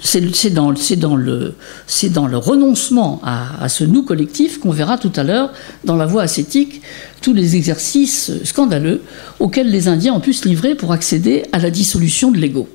c'est dans le renoncement à ce nous collectif qu'on verra tout à l'heure dans la voie ascétique tous les exercices scandaleux auxquels les Indiens ont pu se livrer pour accéder à la dissolution de l'ego.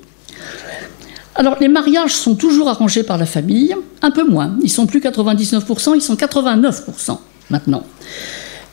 Alors les mariages sont toujours arrangés par la famille, un peu moins, ils sont plus 99%, ils sont 89% maintenant.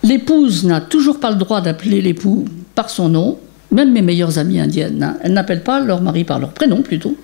L'épouse n'a toujours pas le droit d'appeler l'époux par son nom. Même mes meilleures amies indiennes, hein, elles n'appellent pas leur mari par leur prénom plutôt,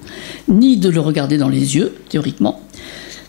ni de le regarder dans les yeux, théoriquement.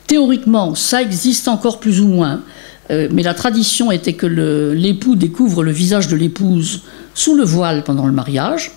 Théoriquement, ça existe encore plus ou moins, mais la tradition était que l'époux découvre le visage de l'épouse sous le voile pendant le mariage.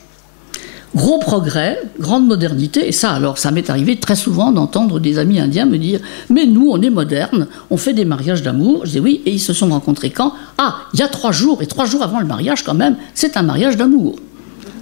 Gros progrès, grande modernité, et ça alors, ça m'est arrivé très souvent d'entendre des amis indiens me dire « Mais nous, on est modernes, on fait des mariages d'amour ». Je dis « Oui, et ils se sont rencontrés quand ? Ah, il y a 3 jours, et 3 jours avant le mariage quand même, c'est un mariage d'amour ».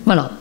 Voilà.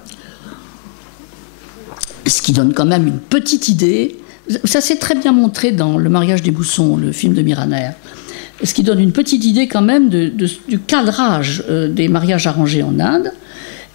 Ce qui donne quand même une petite idée, ça s'est très bien montré dans Le mariage des Boussons, le film de Miraner, ce qui donne une petite idée quand même du cadrage des mariages arrangés en Inde.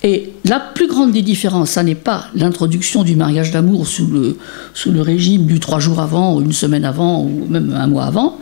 Et la plus grande des différences, ça n'est pas l'introduction du mariage d'amour sous le régime du 3 jours avant, ou 1 semaine avant, ou même 1 mois avant,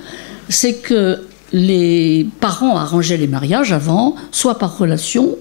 c'est que les parents arrangeaient les mariages avant, soit par relation,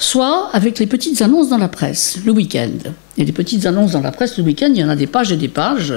soit avec les petites annonces dans la presse, le week-end. Et les petites annonces dans la presse le week-end, il y en a des pages et des pages.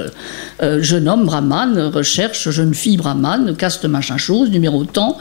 Jeune homme brahmane, recherche jeune fille brahmane, caste machin chose, numéro temps,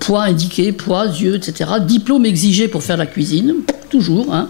poids indiqué, poids, yeux, etc. Diplôme exigé pour faire la cuisine, toujours, hein,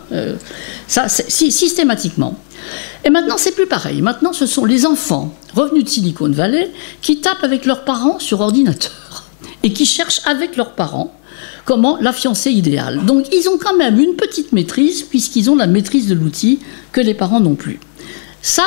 ça, systématiquement. Et maintenant, c'est plus pareil. Maintenant, ce sont les enfants revenus de Silicon Valley qui tapent avec leurs parents sur ordinateur et qui cherchent avec leurs parents comment la fiancée idéale. Donc ils ont quand même une petite maîtrise, puisqu'ils ont la maîtrise de l'outil que les parents n'ont plus. Ça,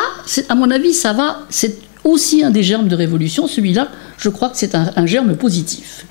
à mon avis, ça va, c'est aussi un des germes de révolution. Celui-là, je crois que c'est un germe positif.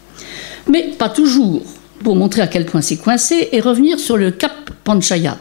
Mais pas toujours, pour montrer à quel point c'est coincé, et revenir sur le cap Panchayat.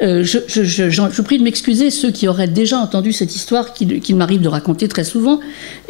Je prie de m'excuser ceux qui auraient déjà entendu cette histoire qu'il m'arrive de raconter très souvent,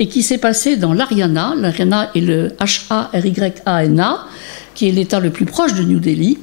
et qui s'est passée dans l'Haryana. L'Haryana est le H-A-R-Y-A-N-A, qui est l'état le plus proche de New Delhi.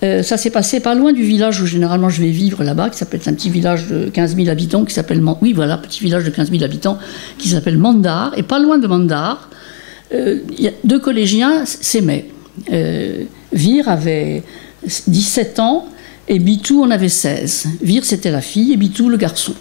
Ça s'est passé pas loin du village où généralement je vais vivre là-bas, qui s'appelle un petit village de 15 000 habitants, qui s'appelle... Oui, voilà, petit village de 15 000 habitants, qui s'appelle Mandar. Et pas loin de Mandar, 2 collégiens s'aimaient. Vir avait 17 ans, et Bitou en avait 16. Vir, c'était la fille, et Bitou, le garçon.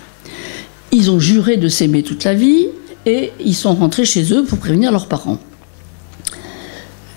Ils ont juré de s'aimer toute la vie, et ils sont rentrés chez eux pour prévenir leurs parents.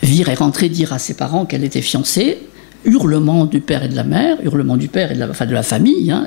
Vir est rentrée dire à ses parents qu'elle était fiancée, hurlement du père et de la mère, hurlement du père et de la famille, hein.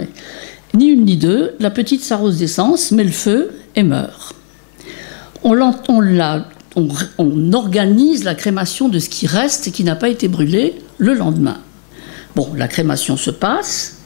Ni une ni deux, la petite s'arrose d'essence, met le feu et meurt. On organise la crémation de ce qui reste et qui n'a pas été brûlé le lendemain. Bon, la crémation se passe,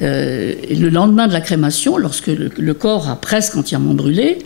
et le lendemain de la crémation, lorsque le corps a presque entièrement brûlé,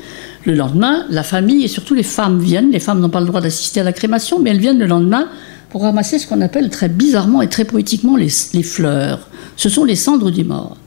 le lendemain, la famille et surtout les femmes viennent. Les femmes n'ont pas le droit d'assister à la crémation, mais elles viennent le lendemain pour ramasser ce qu'on appelle très bizarrement et très poétiquement les fleurs. Ce sont les cendres des morts.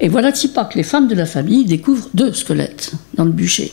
Et voilà-t-il pas que les femmes de la famille découvrent 2 squelettes dans le bûcher.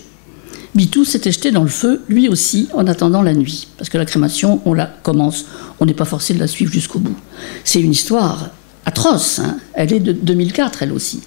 Bitou s'était jeté dans le feu, lui aussi, en attendant la nuit. Parce que la crémation, on la commence, on n'est pas forcé de la suivre jusqu'au bout. C'est une histoire atroce, hein. Elle est de 2004, elle aussi.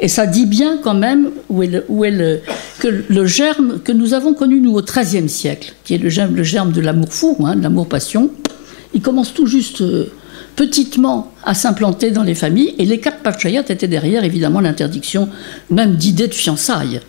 Et ça dit bien quand même que le germe que nous avons connu, nous, au XIIIe siècle, qui est le germe de l'amour fou, hein, de l'amour-passion, ils commencent tout juste petitement à s'implanter dans les familles, et les quatre Panchayats étaient derrière, évidemment, l'interdiction même d'idées de fiançailles.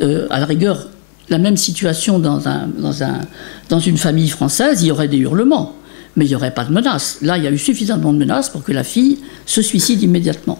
À la rigueur, la même situation dans une famille française, il y aurait des hurlements, mais il n'y aurait pas de menaces. Là, il y a eu suffisamment de menaces pour que la fille se suicide immédiatement.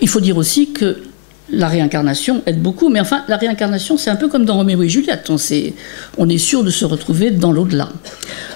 Il faut dire aussi que la réincarnation aide beaucoup, mais enfin, la réincarnation, c'est un peu comme dans Roméo et Juliette, on est sûr de se retrouver dans l'au-delà.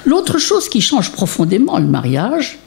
L'autre chose qui change profondément le mariage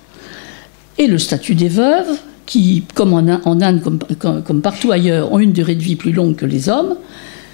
est le statut des veuves, qui, comme en Inde, comme partout ailleurs, ont une durée de vie plus longue que les hommes.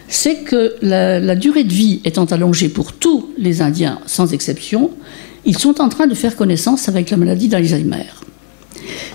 C'est que la durée de vie étant allongée pour tous les Indiens, sans exception, ils sont en train de faire connaissance avec la maladie d'Alzheimer.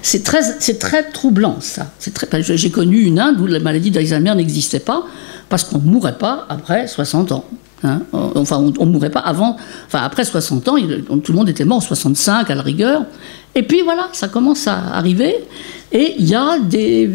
C'est très troublant, ça. J'ai connu une Inde où la maladie d'Alzheimer n'existait pas, parce qu'on ne mourrait pas après 60 ans. Hein. Enfin, on ne mourrait pas avant... Enfin, après 60 ans, tout le monde était mort, 65 à la rigueur. Et puis voilà, ça commence à arriver. Et il y a des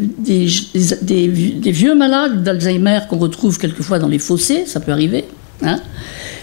vieux malades d'Alzheimer qu'on retrouve quelquefois dans les fossés, ça peut arriver. Hein.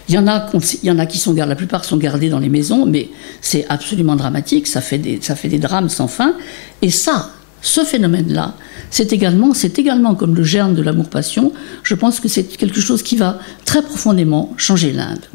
Il y en a qui sont gardés, la plupart sont gardés dans les maisons, mais c'est absolument dramatique, ça fait des drames sans fin. Et ça, ce phénomène-là, c'est également comme le germe de l'amour-passion. Je pense que c'est quelque chose qui va très profondément changer l'Inde.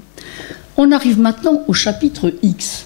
On arrive maintenant au chapitre X.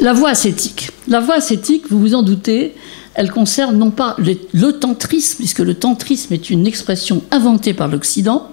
La voie ascétique. La voie ascétique, vous vous en doutez, elle concerne non pas le tantrisme, puisque le tantrisme est une expression inventée par l'Occident,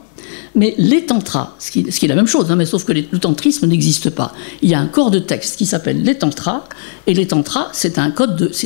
mais les tantras, ce qui est la même chose, hein, mais sauf que le tantrisme n'existe pas. Il y a un corps de texte qui s'appelle les tantras, et les tantras, ce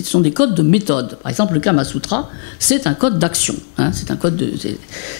sont des codes de méthode. Par exemple, le Kama Sutra, c'est un code d'action. Hein,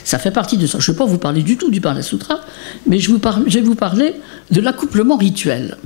ça fait partie de ça. Je ne vais pas vous parler du tout du Kama Sutra, mais je vais vous parler de l'accouplement rituel,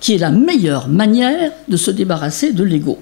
qui est la meilleure manière de se débarrasser de l'ego.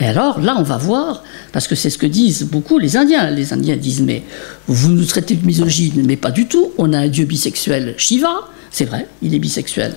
Et alors, là, on va voir, parce que c'est ce que disent beaucoup les Indiens. Les Indiens disent, mais vous nous traitez de misogyne, mais pas du tout. On a un dieu bisexuel, Shiva, c'est vrai, il est bisexuel.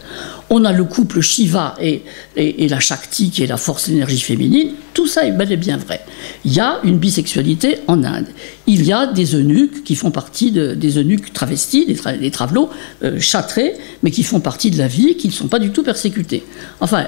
On a le couple Shiva et la Shakti, qui est la force d'énergie féminine. Tout ça est bel et bien vrai. Il y a une bisexualité en Inde. Il y a des eunuques qui font partie des eunuques travestis, des travelots châtrés, mais qui font partie de la vie, qui ne sont pas du tout persécutés. Enfin...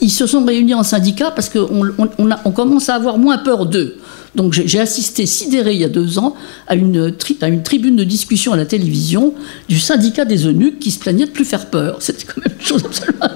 Ils se sont réunis en syndicat parce qu'on commence à avoir moins peur d'eux. Donc j'ai assisté, sidéré il y a 2 ans, à une tribune de discussion à la télévision du syndicat des eunuques qui se plaignait de ne plus faire peur. C'était quand même une chose absolument...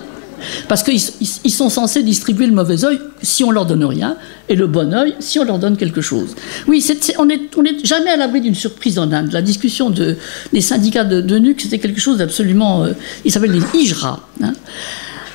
Parce qu'ils sont censés distribuer le mauvais œil si on leur donne rien, et le bon œil si on leur donne quelque chose. Oui, on n'est jamais à l'abri d'une surprise en Inde. La discussion des syndicats d'eunuques, c'était quelque chose d'absolument... ils s'appellent les hijras. Hein.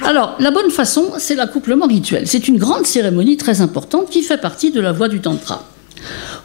Alors, la bonne façon, c'est l'accouplement rituel. C'est une grande cérémonie très importante qui fait partie de la voie du tantra.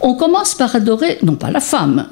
On commence par adorer, non pas la femme,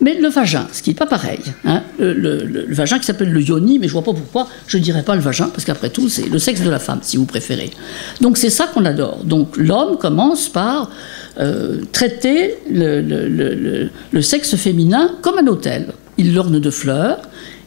mais le vagin, ce qui n'est pas pareil. Hein. Le vagin qui s'appelle le yoni, mais je ne vois pas pourquoi je ne dirais pas le vagin, parce qu'après tout, c'est le sexe de la femme, si vous préférez. Donc c'est ça qu'on adore. Donc l'homme commence par traiter le sexe féminin comme un autel. Il l'orne de fleurs,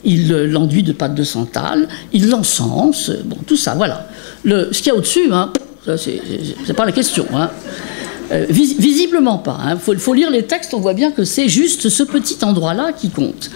il l'enduit de pâte de santal, il l'encense, bon, tout ça, voilà. Ce qu'il y a au-dessus, hein, c'est pas la question. Hein. Visiblement pas. Hein. Faut lire les textes, on voit bien que c'est juste ce petit endroit-là qui compte.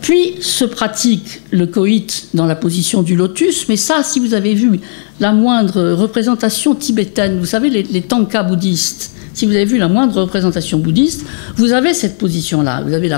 Puis se pratique le coït dans la position du lotus, mais ça, si vous avez vu la moindre représentation tibétaine, vous savez, les tankas bouddhistes, si vous avez vu la moindre représentation bouddhiste, vous avez cette position-là. Vous avez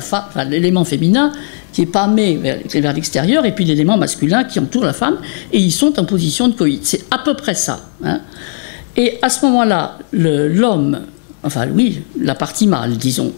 l'élément féminin qui est pâmé vers l'extérieur, et puis l'élément masculin qui entoure la femme, et ils sont en position de coït. C'est à peu près ça. Hein. Et à ce moment-là, l'homme, enfin oui, la partie mâle, disons,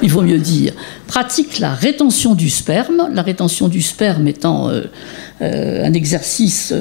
il vaut mieux dire, pratique la rétention du sperme, la rétention du sperme étant un exercice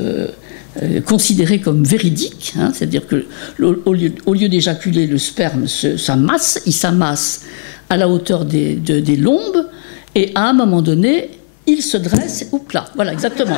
considéré comme véridique, hein, c'est-à-dire que au lieu d'éjaculer, le sperme s'amasse, il s'amasse à la hauteur des lombes, et à un moment donné, il se dresse, oups là, voilà, exactement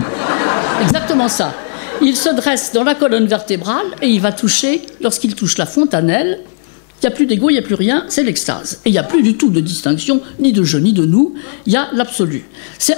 ça. Il se dresse dans la colonne vertébrale et il va toucher, lorsqu'il touche la fontanelle, il n'y a plus d'ego, il n'y a plus rien, c'est l'extase. Et il n'y a plus du tout de distinction, ni de je, ni de nous, il y a l'absolu.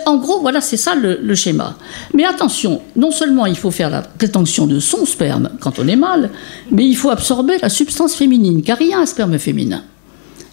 En gros, voilà, c'est ça le schéma. Mais attention, non seulement il faut faire la rétention de son sperme quand on est mâle, mais il faut absorber la substance féminine, car il y a un sperme féminin.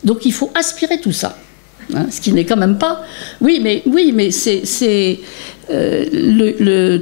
Donc il faut aspirer tout ça. hein, ce qui n'est quand même pas... Oui, mais c'est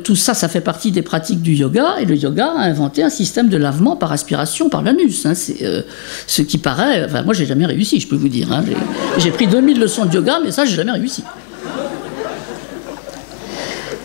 tout ça, ça fait partie des pratiques du yoga, et le yoga a inventé un système de lavement par aspiration par l'anus. Hein, ce qui paraît... Enfin, moi, j'ai jamais réussi, je peux vous dire. Hein, j'ai pris 2000 leçons de yoga, mais ça, j'ai jamais réussi.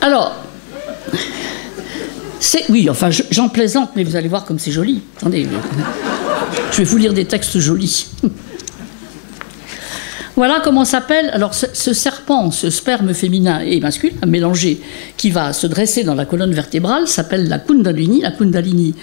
Alors... Oui, enfin, j'en plaisante, mais vous allez voir comme c'est joli. Attendez, je vais vous lire des textes jolis. Voilà comment s'appelle, alors ce serpent, ce sperme féminin et masculin mélangé qui va se dresser dans la colonne vertébrale s'appelle la Kundalini. La Kundalini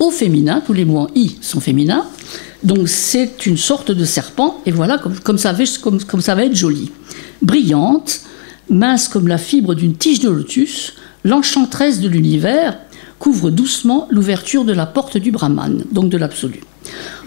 au féminin, tous les mots en I sont féminins. Donc c'est une sorte de serpent, et voilà comme ça va être joli. Brillante, mince comme la fibre d'une tige de lotus, l'enchanteresse de l'univers couvre doucement l'ouverture de la porte du Brahman, donc de l'absolu.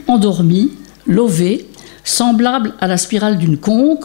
Endormie, lovée, semblable à la spirale d'une conque,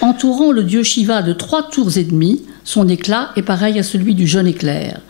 entourant le dieu Shiva de 3 tours et demi, son éclat est pareil à celui du jeune éclair.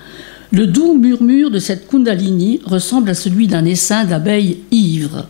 Le doux murmure de cette Kundalini ressemble à celui d'un essaim d'abeilles ivres.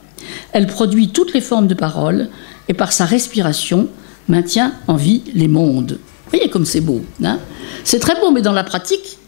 Elle produit toutes les formes de parole et par sa respiration maintient en vie les mondes. Vous voyez comme c'est beau, hein? C'est très beau, mais dans la pratique,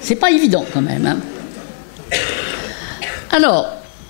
c'est pas évident quand même. Hein. Alors,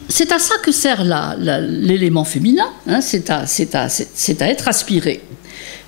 c'est à ça que sert l'élément féminin, hein, c'est à être aspiré.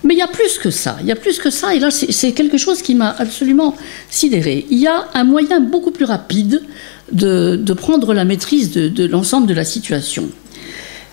Mais il y a plus que ça, et là c'est quelque chose qui m'a absolument sidéré. Il y a un moyen beaucoup plus rapide de prendre la maîtrise de l'ensemble de la situation.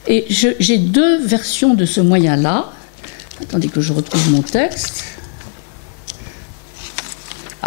Et j'ai 2 versions de ce moyen-là. Attendez que je retrouve mon texte.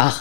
Ah.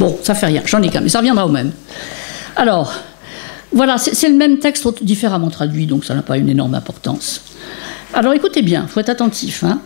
Bon, ça fait rien, j'en ai qu'un, mais ça reviendra au même. Alors, voilà, c'est le même texte différemment traduit, donc ça n'a pas une énorme importance. Alors écoutez bien, il faut être attentif. Hein.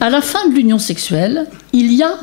À la fin de l'union sexuelle, il y a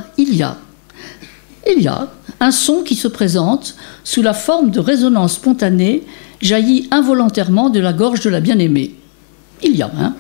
un son qui se présente sous la forme de résonance spontanée jaillit involontairement de la gorge de la bien-aimée. Hein.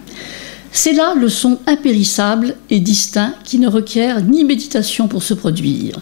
C'est là le son impérissable et distinct qui ne requiert ni méditation pour se produire.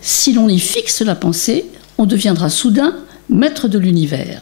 Si l'on y fixe la pensée, on deviendra soudain maître de l'univers.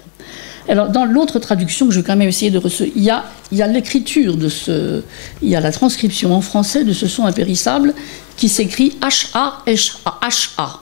Alors, dans l'autre traduction que je vais quand même essayer de recevoir, il y a l'écriture de il y a la transcription en français de ce son impérissable qui s'écrit H-A-H-A.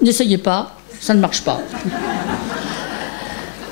N'essayez pas, ça ne marche pas.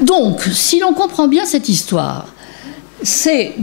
Donc, si l'on comprend bien cette histoire, c'est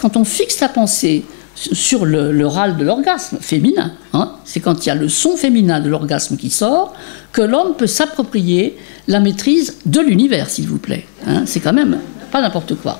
quand on fixe la pensée sur le râle de l'orgasme féminin, hein, c'est quand il y a le son féminin de l'orgasme qui sort, que l'homme peut s'approprier la maîtrise de l'univers, s'il vous plaît. Hein, c'est quand même pas n'importe quoi.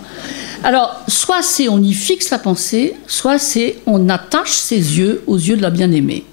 Alors, soit c'est on y fixe la pensée, soit c'est on attache ses yeux aux yeux de la bien-aimée.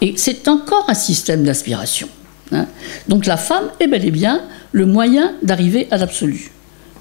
Et c'est encore un système d'aspiration. Hein. Donc la femme est bel et bien le moyen d'arriver à l'absolu.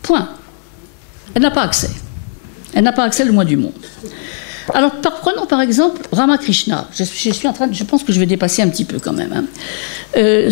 Point. Elle n'a pas accès. Elle n'a pas accès le moins du monde. Alors, prenons par exemple Ramakrishna. Je pense que je vais dépasser un petit peu quand même. Hein.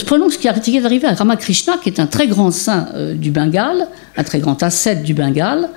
Prenons ce qui est arrivé à Ramakrishna, qui est un très grand saint du Bengale, un très grand ascète du Bengale,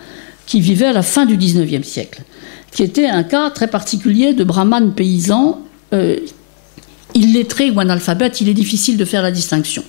qui vivait à la fin du XIXe siècle, qui était un cas très particulier de brahman paysan, illettré ou analphabète. Il est difficile de faire la distinction.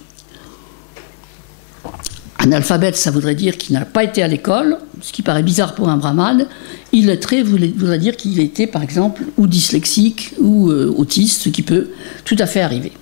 Analphabète, ça voudrait dire qu'il n'a pas été à l'école, ce qui paraît bizarre pour un brahmane. Illettré voudrait dire qu'il était, par exemple, ou dyslexique ou autiste, ce qui peut tout à fait arriver.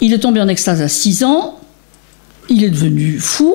Il est tombé en extase à 6 ans, il est devenu fou,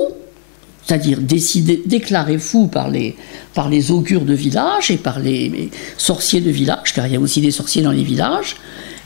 c'est-à-dire déclaré fou par les augures de village et par les sorciers de village, car il y a aussi des sorciers dans les villages,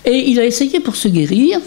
et il a essayé pour se guérir.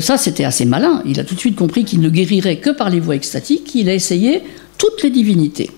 Ça, c'était assez malin. Il a tout de suite compris qu'il ne guérirait que par les voies extatiques. Il a essayé toutes les divinités.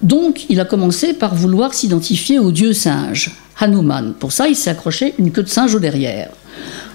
Donc, il a commencé par vouloir s'identifier au dieu singe, Hanuman. Pour ça, il s'est accroché une queue de singe au derrière.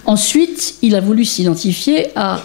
Ensuite, il a voulu s'identifier à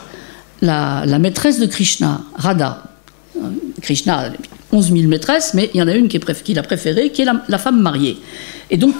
la maîtresse de Krishna, Radha. Krishna a 11 000 maîtresses, mais il y en a une qu'il a préférée, qui est la femme mariée. Et donc,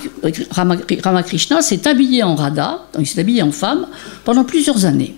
Ramakrishna s'est habillé en Radha, il s'est habillé en femme, pendant plusieurs années.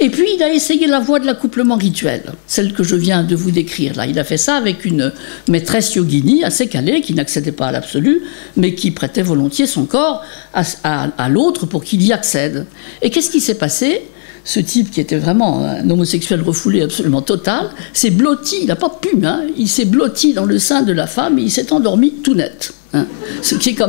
Et puis il a essayé la voie de l'accouplement rituel, celle que je viens de vous décrire là. Il a fait ça avec une maîtresse yogini assez calée, qui n'accédait pas à l'absolu, mais qui prêtait volontiers son corps à l'autre pour qu'il y accède. Et qu'est-ce qui s'est passé ? Ce type, qui était vraiment un homosexuel refoulé absolument total, s'est blotti, il n'a pas pu, hein, il s'est blotti dans le sein de la femme et il s'est endormi tout net. Hein, ce qui est quand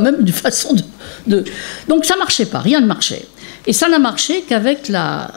même une façon de... Donc ça ne marchait pas, rien ne marchait. Et ça n'a marché qu'avec la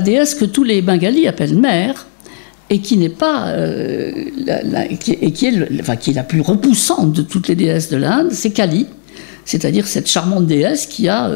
déesse que tous les Bengalis appellent mère, et qui n'est pas... qui est la plus repoussante de toutes les déesses de l'Inde, c'est Kali. C'est-à-dire cette charmante déesse qui a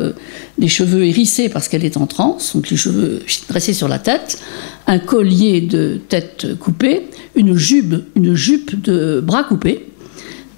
des cheveux hérissés parce qu'elle est en transe, donc les cheveux dressés sur la tête, un collier de tête coupée, une jupe de bras coupés.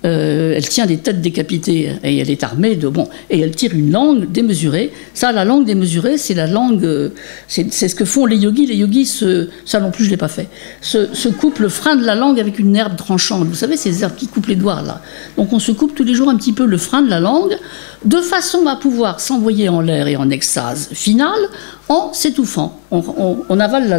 Elle tient des têtes décapitées et elle est armée de... Bon, et elle tire une langue démesurée. Ça, la langue démesurée, c'est la langue... c'est ce que font les yogis. Les yogis, ça non plus, je ne l'ai pas fait, se coupent le frein de la langue avec une herbe tranchante. Vous savez, ces herbes qui coupent les doigts, là. Donc on se coupe tous les jours un petit peu le frein de la langue, de façon à pouvoir s'envoyer en l'air et en extase finale en s'étouffant. On avale la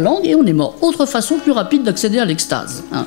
langue et on est mort. Autre façon plus rapide d'accéder à l'extase. Hein.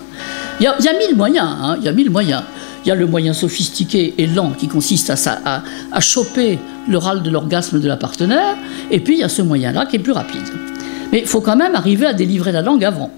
Il y a 1000 moyens, hein, il y a 1000 moyens. Il y a le moyen sophistiqué et lent qui consiste à choper le râle de l'orgasme de la partenaire, et puis il y a ce moyen-là qui est plus rapide. Mais il faut quand même arriver à délivrer la langue avant.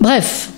Bref,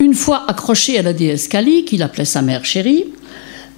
une fois accroché à la déesse Kali, qu'il appelait sa mère chérie,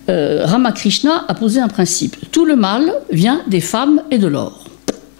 Ramakrishna a posé un principe. Tout le mal vient des femmes et de l'or.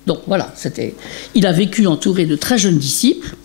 Donc voilà, il a vécu entouré de très jeunes disciples.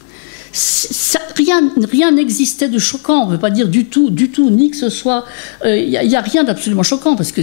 Rien n'existait de choquant, on ne veut pas dire du tout, ni que ce soit... Il n'y a rien d'absolument choquant, parce que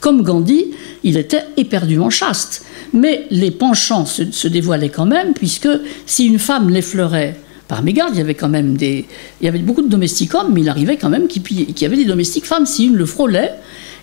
comme Gandhi, il était éperdument chaste. Mais les penchants se dévoilaient quand même, puisque si une femme l'effleurait par mégarde, il y avait beaucoup de domestiques hommes, mais il arrivait quand même qu'il y avait des domestiques femmes. Si une le frôlait,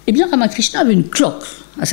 eh bien Ramakrishna avait une cloque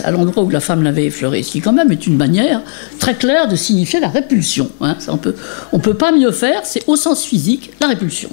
à l'endroit où la femme l'avait effleuré, ce qui quand même est une manière très claire de signifier la répulsion. Hein. On ne peut pas mieux faire, c'est au sens physique la répulsion.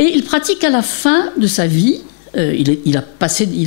Et il pratique à la fin de sa vie, il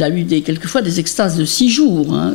a eu quelquefois des extases de 6 jours, hein,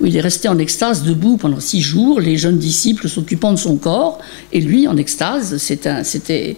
où il est resté en extase debout pendant 6 jours, les jeunes disciples s'occupant de son corps, et lui en extase. C'était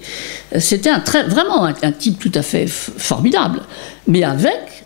vraiment un type tout à fait formidable, mais avec...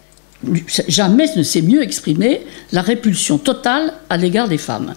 Jamais ne s'est mieux exprimé la répulsion totale à l'égard des femmes.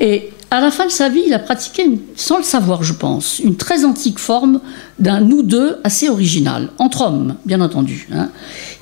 Et à la fin de sa vie, il a pratiqué, sans le savoir je pense, une très antique forme d'un nous deux assez original, entre hommes, bien entendu. Hein.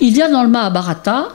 Il y a dans le Mahabharata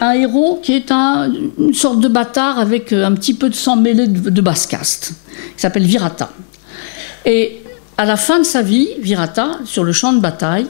un héros qui est une sorte de bâtard avec un petit peu de sang mêlé de basse caste, qui s'appelle Virata. Et à la fin de sa vie, Virata, sur le champ de bataille,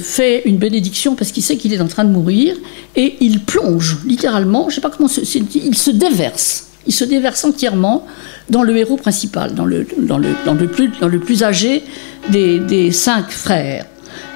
fait une bénédiction parce qu'il sait qu'il est en train de mourir, et il plonge littéralement, je ne sais pas comment, il se déverse entièrement dans le héros principal, dans le plus âgé des 5 frères,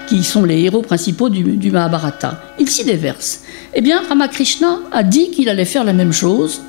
qui sont les héros principaux du Mahabharata. Il s'y déverse. Eh bien, Ramakrishna a dit qu'il allait faire la même chose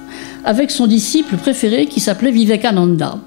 avec son disciple préféré qui s'appelait Vivekananda.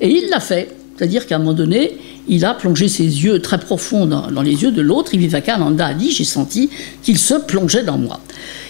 Et il l'a fait. C'est-à-dire qu'à un moment donné, il a plongé ses yeux très profonds dans les yeux de l'autre, et Vivekananda a dit « j'ai senti qu'il se plongeait dans moi ».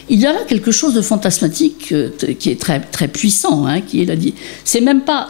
Il y a là quelque chose de fantasmatique qui est très, très puissant, hein, qui est c'est même pas...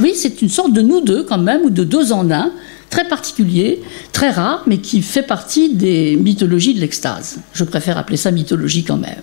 oui, c'est une sorte de nous deux quand même, ou de 2 en 1, très particulier, très rare, mais qui fait partie des mythologies de l'extase. Je préfère appeler ça mythologie quand même.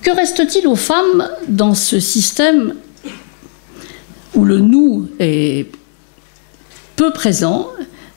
Que reste-t-il aux femmes dans ce système où le nous est peu présent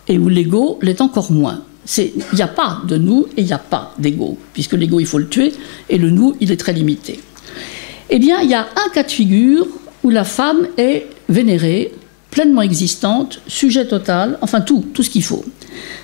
et où l'ego l'est encore moins? Il n'y a pas de nous et il n'y a pas d'ego, puisque l'ego, il faut le tuer, et le nous, il est très limité. Eh bien, il y a un cas de figure où la femme est vénérée, pleinement existante, sujet total, enfin tout ce qu'il faut.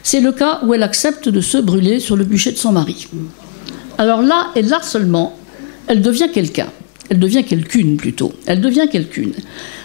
C'est le cas où elle accepte de se brûler sur le bûcher de son mari. Alors là, et là seulement, elle devient quelqu'un. Elle devient quelqu'une, plutôt. Elle devient quelqu'une.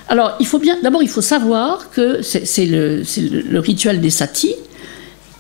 Alors, d'abord, il faut savoir que c'est le rituel des satis,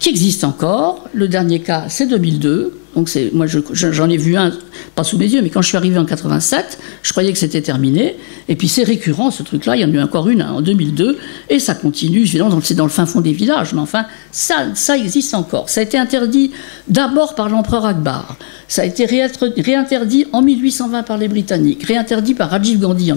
qui existe encore. Le dernier cas, c'est 2002. Donc moi, j'en ai vu un, pas sous mes yeux, mais quand je suis arrivé en 87, je croyais que c'était terminé. Et puis c'est récurrent, ce truc-là. Il y en a eu encore une en 2002. Et ça continue, évidemment, c'est dans le fin fond des villages. Mais enfin, ça existe encore. Ça a été interdit d'abord par l'empereur Akbar. Ça a été réinterdit en 1820 par les Britanniques. Réinterdit par Rajiv Gandhi en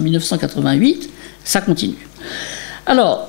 1988. Ça continue. Alors,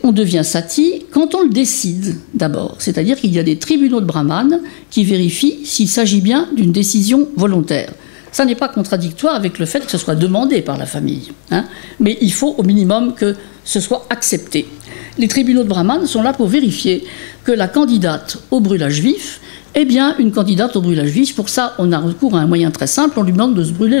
on devient sati quand on le décide d'abord. C'est-à-dire qu'il y a des tribunaux de brahmanes qui vérifient s'il s'agit bien d'une décision volontaire. Ça n'est pas contradictoire avec le fait que ce soit demandé par la famille. Hein, mais il faut au minimum que ce soit accepté. Les tribunaux de brahmanes sont là pour vérifier que la candidate au brûlage vif est bien une candidate au brûlage vif. Pour ça, on a recours à un moyen très simple. On lui demande de se brûler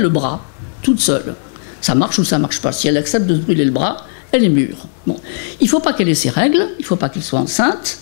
le bras, toute seule. Ça marche ou ça ne marche pas. Si elle accepte de se brûler le bras, elle est mûre. Bon. Il ne faut pas qu'elle ait ses règles, il ne faut pas qu'elle soit enceinte,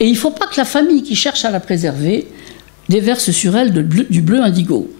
et il ne faut pas que la famille qui cherche à la préserver déverse sur elle du bleu indigo.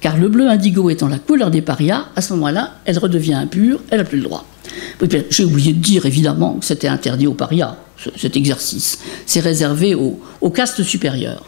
Car le bleu indigo étant la couleur des parias, à ce moment-là, elle redevient impure, elle n'a plus le droit. J'ai oublié de dire, évidemment, que c'était interdit aux parias, cet exercice. C'est réservé aux castes supérieures.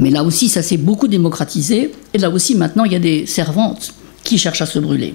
Mais là aussi, ça s'est beaucoup démocratisé, et là aussi, maintenant, il y a des servantes qui cherchent à se brûler.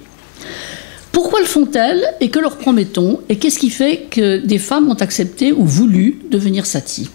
Pourquoi le font-elles et que leur promet-on? Et qu'est-ce qui fait que des femmes ont accepté ou voulu devenir satis?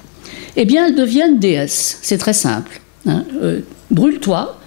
Eh bien, elles deviennent déesses. C'est très simple. Hein. Brûle-toi,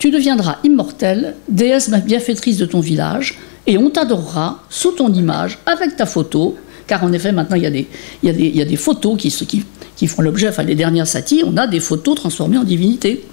tu deviendras immortelle, déesse bienfaitrice de ton village, et on t'adorera sous ton image, avec ta photo, car en effet, maintenant, il y a des photos qui font l'objet, enfin, les dernières satis, on a des photos transformées en divinités.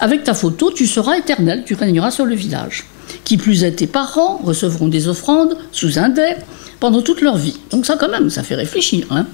Avec ta photo, tu seras éternelle, tu régneras sur le village. Qui plus est, tes parents recevront des offrandes sous un dais pendant toute leur vie. Donc ça, quand même, ça fait réfléchir. Hein.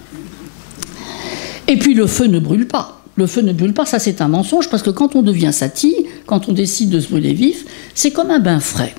Et puis, le feu ne brûle pas. Le feu ne brûle pas, ça c'est un mensonge, parce que quand on devient sati, quand on décide de se brûler vif, c'est comme un bain frais.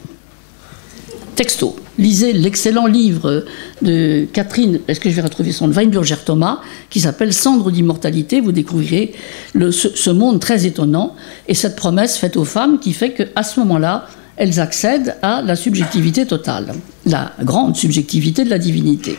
Texto. Lisez l'excellent livre de Catherine, est-ce que je vais retrouver son nom, Weinburger Thomas, qui s'appelle Cendre d'immortalité. Vous découvrirez ce monde très étonnant et cette promesse faite aux femmes qui fait qu'à ce moment-là, elles accèdent à la subjectivité totale, la grande subjectivité de la divinité.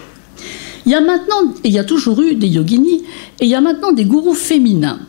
Il y a maintenant, et il y a toujours eu des yoginis, et il y a maintenant des gourous féminins.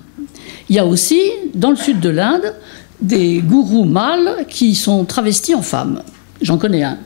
Il y a aussi, dans le sud de l'Inde, des gourous mâles qui sont travestis en femmes. J'en connais un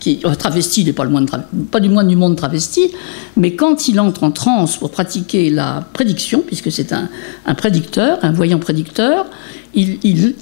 qui travesti, il n'est pas du moins du monde travesti, mais quand il entre en transe pour pratiquer la prédiction, puisque c'est un prédicteur, un voyant prédicteur, il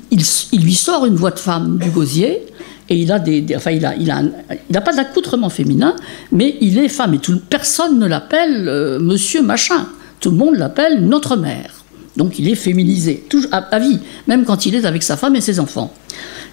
lui sort une voix de femme du gosier, et il n'a pas d'accoutrement féminin, mais il est femme, et personne ne l'appelle monsieur machin, tout le monde l'appelle notre mère. Donc il est féminisé, à vie, même quand il est avec sa femme et ses enfants.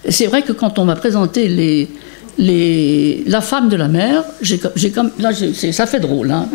C'est vrai que quand on m'a présenté la femme de la mère, ça fait drôle, hein.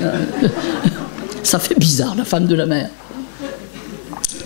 Ça fait bizarre, la femme de la mère.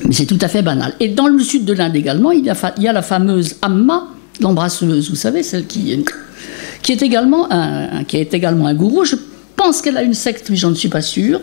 Mais c'est tout à fait banal. Et dans le sud de l'Inde également, il y a la fameuse Amma, l'embrasseuse, vous savez, celle qui est également un gourou. Je pense qu'elle a une secte, mais j'en suis pas sûre.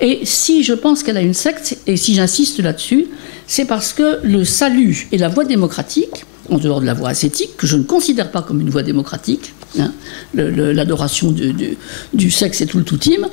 Et si je pense qu'elle a une secte, et si j'insiste là-dessus, c'est parce que le salut et la voie démocratique, en dehors de la voie ascétique, que je ne considère pas comme une voie démocratique, hein, l'adoration du sexe et tout le toutim,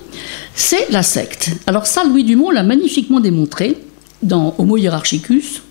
c'est la secte. Alors ça, Louis Dumont l'a magnifiquement démontré dans Homo Hierarchicus.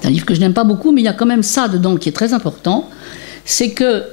C'est un livre que je n'aime pas beaucoup, mais il y a quand même ça dedans qui est très important, c'est que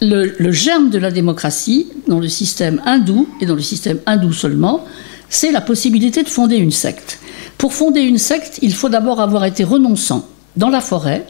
le germe de la démocratie, dans le système hindou, et dans le système hindou seulement, c'est la possibilité de fonder une secte. Pour fonder une secte, il faut d'abord avoir été renonçant dans la forêt,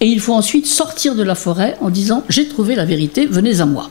et il faut ensuite sortir de la forêt en disant « j'ai trouvé la vérité, venez à moi ».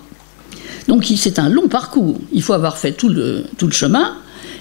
Donc c'est un long parcours, il faut avoir fait tout le chemin,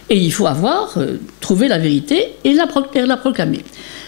et il faut avoir trouvé la vérité et la proclamer.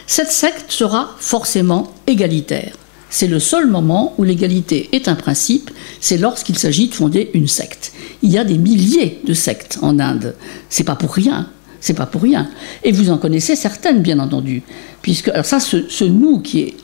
Cette secte sera forcément égalitaire. C'est le seul moment où l'égalité est un principe, c'est lorsqu'il s'agit de fonder une secte. Il y a des milliers de sectes en Inde, c'est pas pour rien. C'est pas pour rien. Et vous en connaissez certaines, bien entendu. Puisque, alors ça, ce nous qui est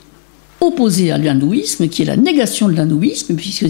opposé à l'hindouisme, qui est la négation de l'hindouisme, puisque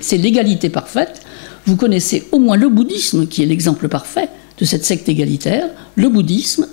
c'est l'égalité parfaite, vous connaissez au moins le bouddhisme, qui est l'exemple parfait de cette secte égalitaire, le bouddhisme.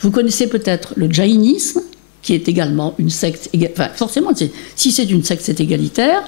Vous connaissez peut-être le jaïnisme, qui est également une secte... Enfin, forcément, si c'est une secte, c'est égalitaire.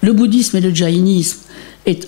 Le bouddhisme et le jaïnisme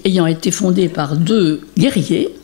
ayant été fondés par deux guerriers,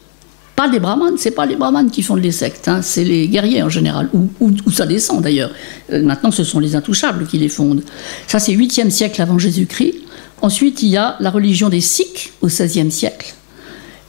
Pas les brahmanes, c'est pas les brahmanes qui fondent les sectes, hein, c'est les guerriers en général, ou ça descend d'ailleurs. Maintenant, ce sont les intouchables qui les fondent. Ça, c'est 8e siècle avant Jésus-Christ. Ensuite, il y a la religion des Sikhs au 16e siècle.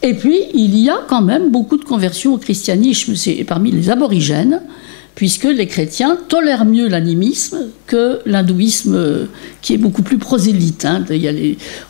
Et puis, il y a quand même beaucoup de conversions au christianisme, c'est parmi les aborigènes, puisque les chrétiens tolèrent mieux l'animisme que l'hindouisme, qui est beaucoup plus prosélyte. Hein.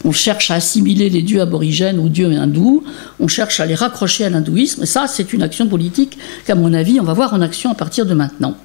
On cherche à assimiler les dieux aborigènes aux dieux hindous, on cherche à les raccrocher à l'hindouisme, et ça, c'est une action politique qu'à mon avis, on va voir en action à partir de maintenant.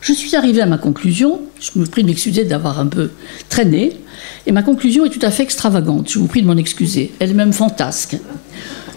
Je suis arrivé à ma conclusion, je me prie de m'excuser d'avoir un peu traîné, et ma conclusion est tout à fait extravagante, je vous prie de m'en excuser, elle est même fantasque.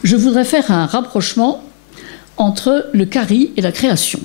Je voudrais faire un rapprochement entre le Kari et la création.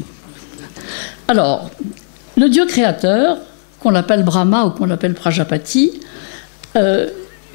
Alors, le dieu créateur, qu'on l'appelle Brahma ou qu'on l'appelle Prajapati,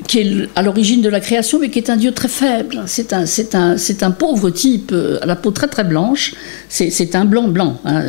qui est à l'origine de la création, mais qui est un dieu très faible. C'est un pauvre type à la peau très très blanche. C'est un blanc. Hein.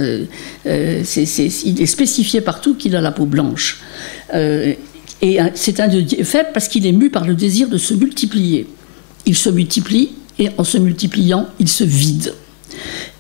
Il est spécifié partout qu'il a la peau blanche. Et c'est un dieu faible parce qu'il est mu par le désir de se multiplier. Il se multiplie et en se multipliant, il se vide.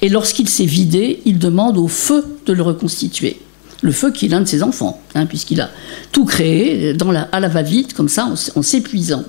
Et lorsqu'il s'est vidé, il demande au feu de le reconstituer. Le feu qui est l'un de ses enfants, hein, puisqu'il a tout créé à la va-vite, comme ça, en s'épuisant.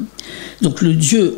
Donc le feu,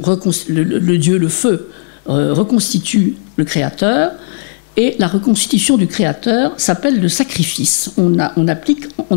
reconstitue le créateur, et la reconstitution du créateur s'appelle le sacrifice. On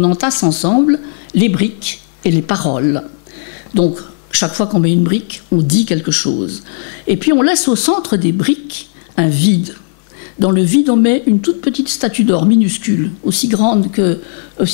entasse ensemble les briques et les paroles. Donc, chaque fois qu'on met une brique, on dit quelque chose. Et puis on laisse au centre des briques un vide. Dans le vide, on met une toute petite statue d'or minuscule, aussi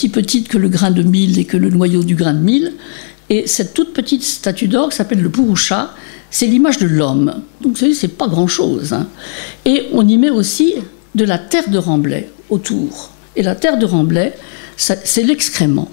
petite que le grain de mil et que le noyau du grain de mil. Et cette toute petite statue d'or, qui s'appelle le Purusha, c'est l'image de l'homme. Donc vous savez, c'est pas grand-chose. Hein. Et on y met aussi de la terre de remblai autour. Et la terre de remblai, c'est l'excrément.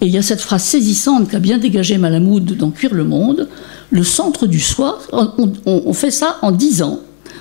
Et il y a cette phrase saisissante qu'a bien dégagée Malamud dans Cuire le monde, le centre du soi, on fait ça en 10 ans,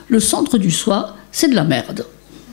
le centre du soi, c'est de la merde.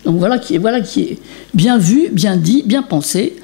Donc voilà qui est bien vu, bien dit, bien pensé.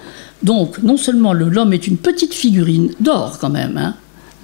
Donc non seulement l'homme est une petite figurine d'or quand même, hein,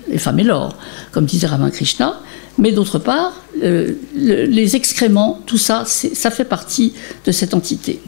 les femmes et l'or, comme disait Ramakrishna, mais d'autre part, les excréments, tout ça, ça fait partie de cette entité.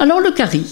Alors le Kari.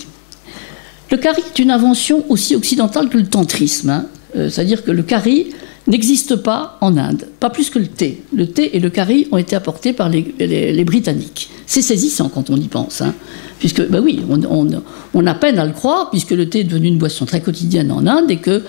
Le Kari est une invention aussi occidentale que le tantrisme. Hein. C'est-à-dire que le Kari n'existe pas en Inde, pas plus que le thé. Le thé et le Kari ont été apportés par les Britanniques. C'est saisissant quand on y pense. Hein. Puisque, ben oui, on a peine à le croire, puisque le thé est devenu une boisson très quotidienne en Inde, et que,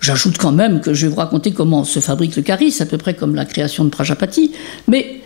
j'ajoute quand même que je vais vous raconter comment se fabrique le Kari, c'est à peu près comme la création de Prajapati, mais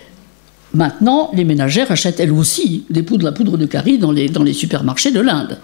maintenant, les ménagères achètent elles aussi la poudre de Kari dans les supermarchés de l'Inde.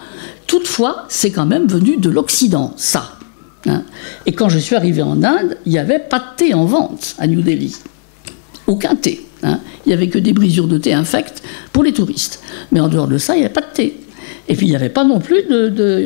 Toutefois, c'est quand même venu de l'Occident, ça. Hein. Et quand je suis arrivé en Inde, il n'y avait pas de thé en vente à New Delhi. Aucun thé. Hein. Il n'y avait que des brisures de thé infectes pour les touristes. Mais en dehors de ça, il n'y avait pas de thé. Et puis, il n'y avait pas non plus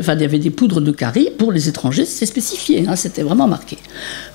enfin, il y avait des poudres de Kari pour les étrangers, c'est spécifié, hein, c'était vraiment marqué.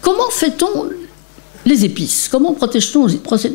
Comment fait-on les épices? Comment protège-t-on?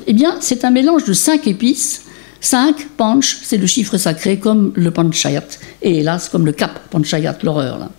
Eh bien, c'est un mélange de 5 épices. 5, panch, c'est le chiffre sacré, comme le panchayat. Et hélas, comme le cap panchayat, l'horreur, là.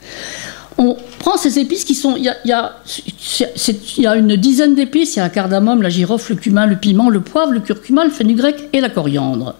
On prend ces épices qui sont... Il y a une dizaine d'épices. Il y a la cardamome, la girofle, le cumin, le piment, le poivre, le curcuma, le fenugrec et la coriandre.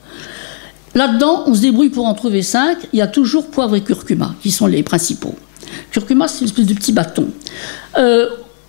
Là-dedans, on se débrouille pour en trouver 5. Il y a toujours poivre et curcuma, qui sont les principaux. Curcuma, c'est une espèce de petit bâton.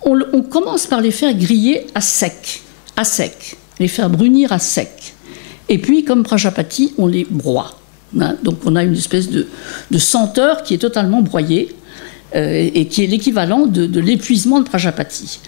On commence par les faire griller à sec, les faire brunir à sec. Et puis, comme Prajapati, on les broie. Hein. Donc on a une espèce de senteur qui est totalement broyée et qui est l'équivalent de l'épuisement de Prajapati.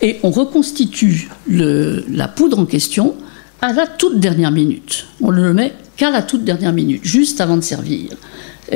Et on reconstitue la poudre en question à la toute dernière minute. On ne le met qu'à la toute dernière minute, juste avant de servir.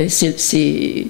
C'est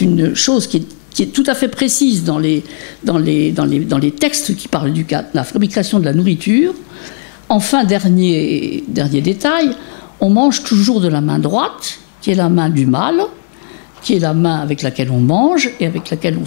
une chose qui est tout à fait précise dans les textes qui parlent de la fabrication de la nourriture. Enfin, dernier détail, on mange toujours de la main droite, qui est la main du mâle, qui est la main avec laquelle on mange et avec laquelle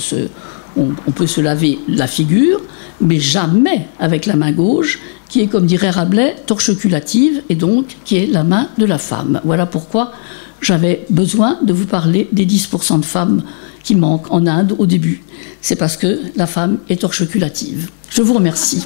on peut se laver la figure, mais jamais avec la main gauche, qui est, comme dirait Rabelais, torcheculative, et donc qui est la main de la femme. Voilà pourquoi j'avais besoin de vous parler des 10% de femmes qui manquent en Inde au début. C'est parce que la femme est torcheculative. Je vous remercie.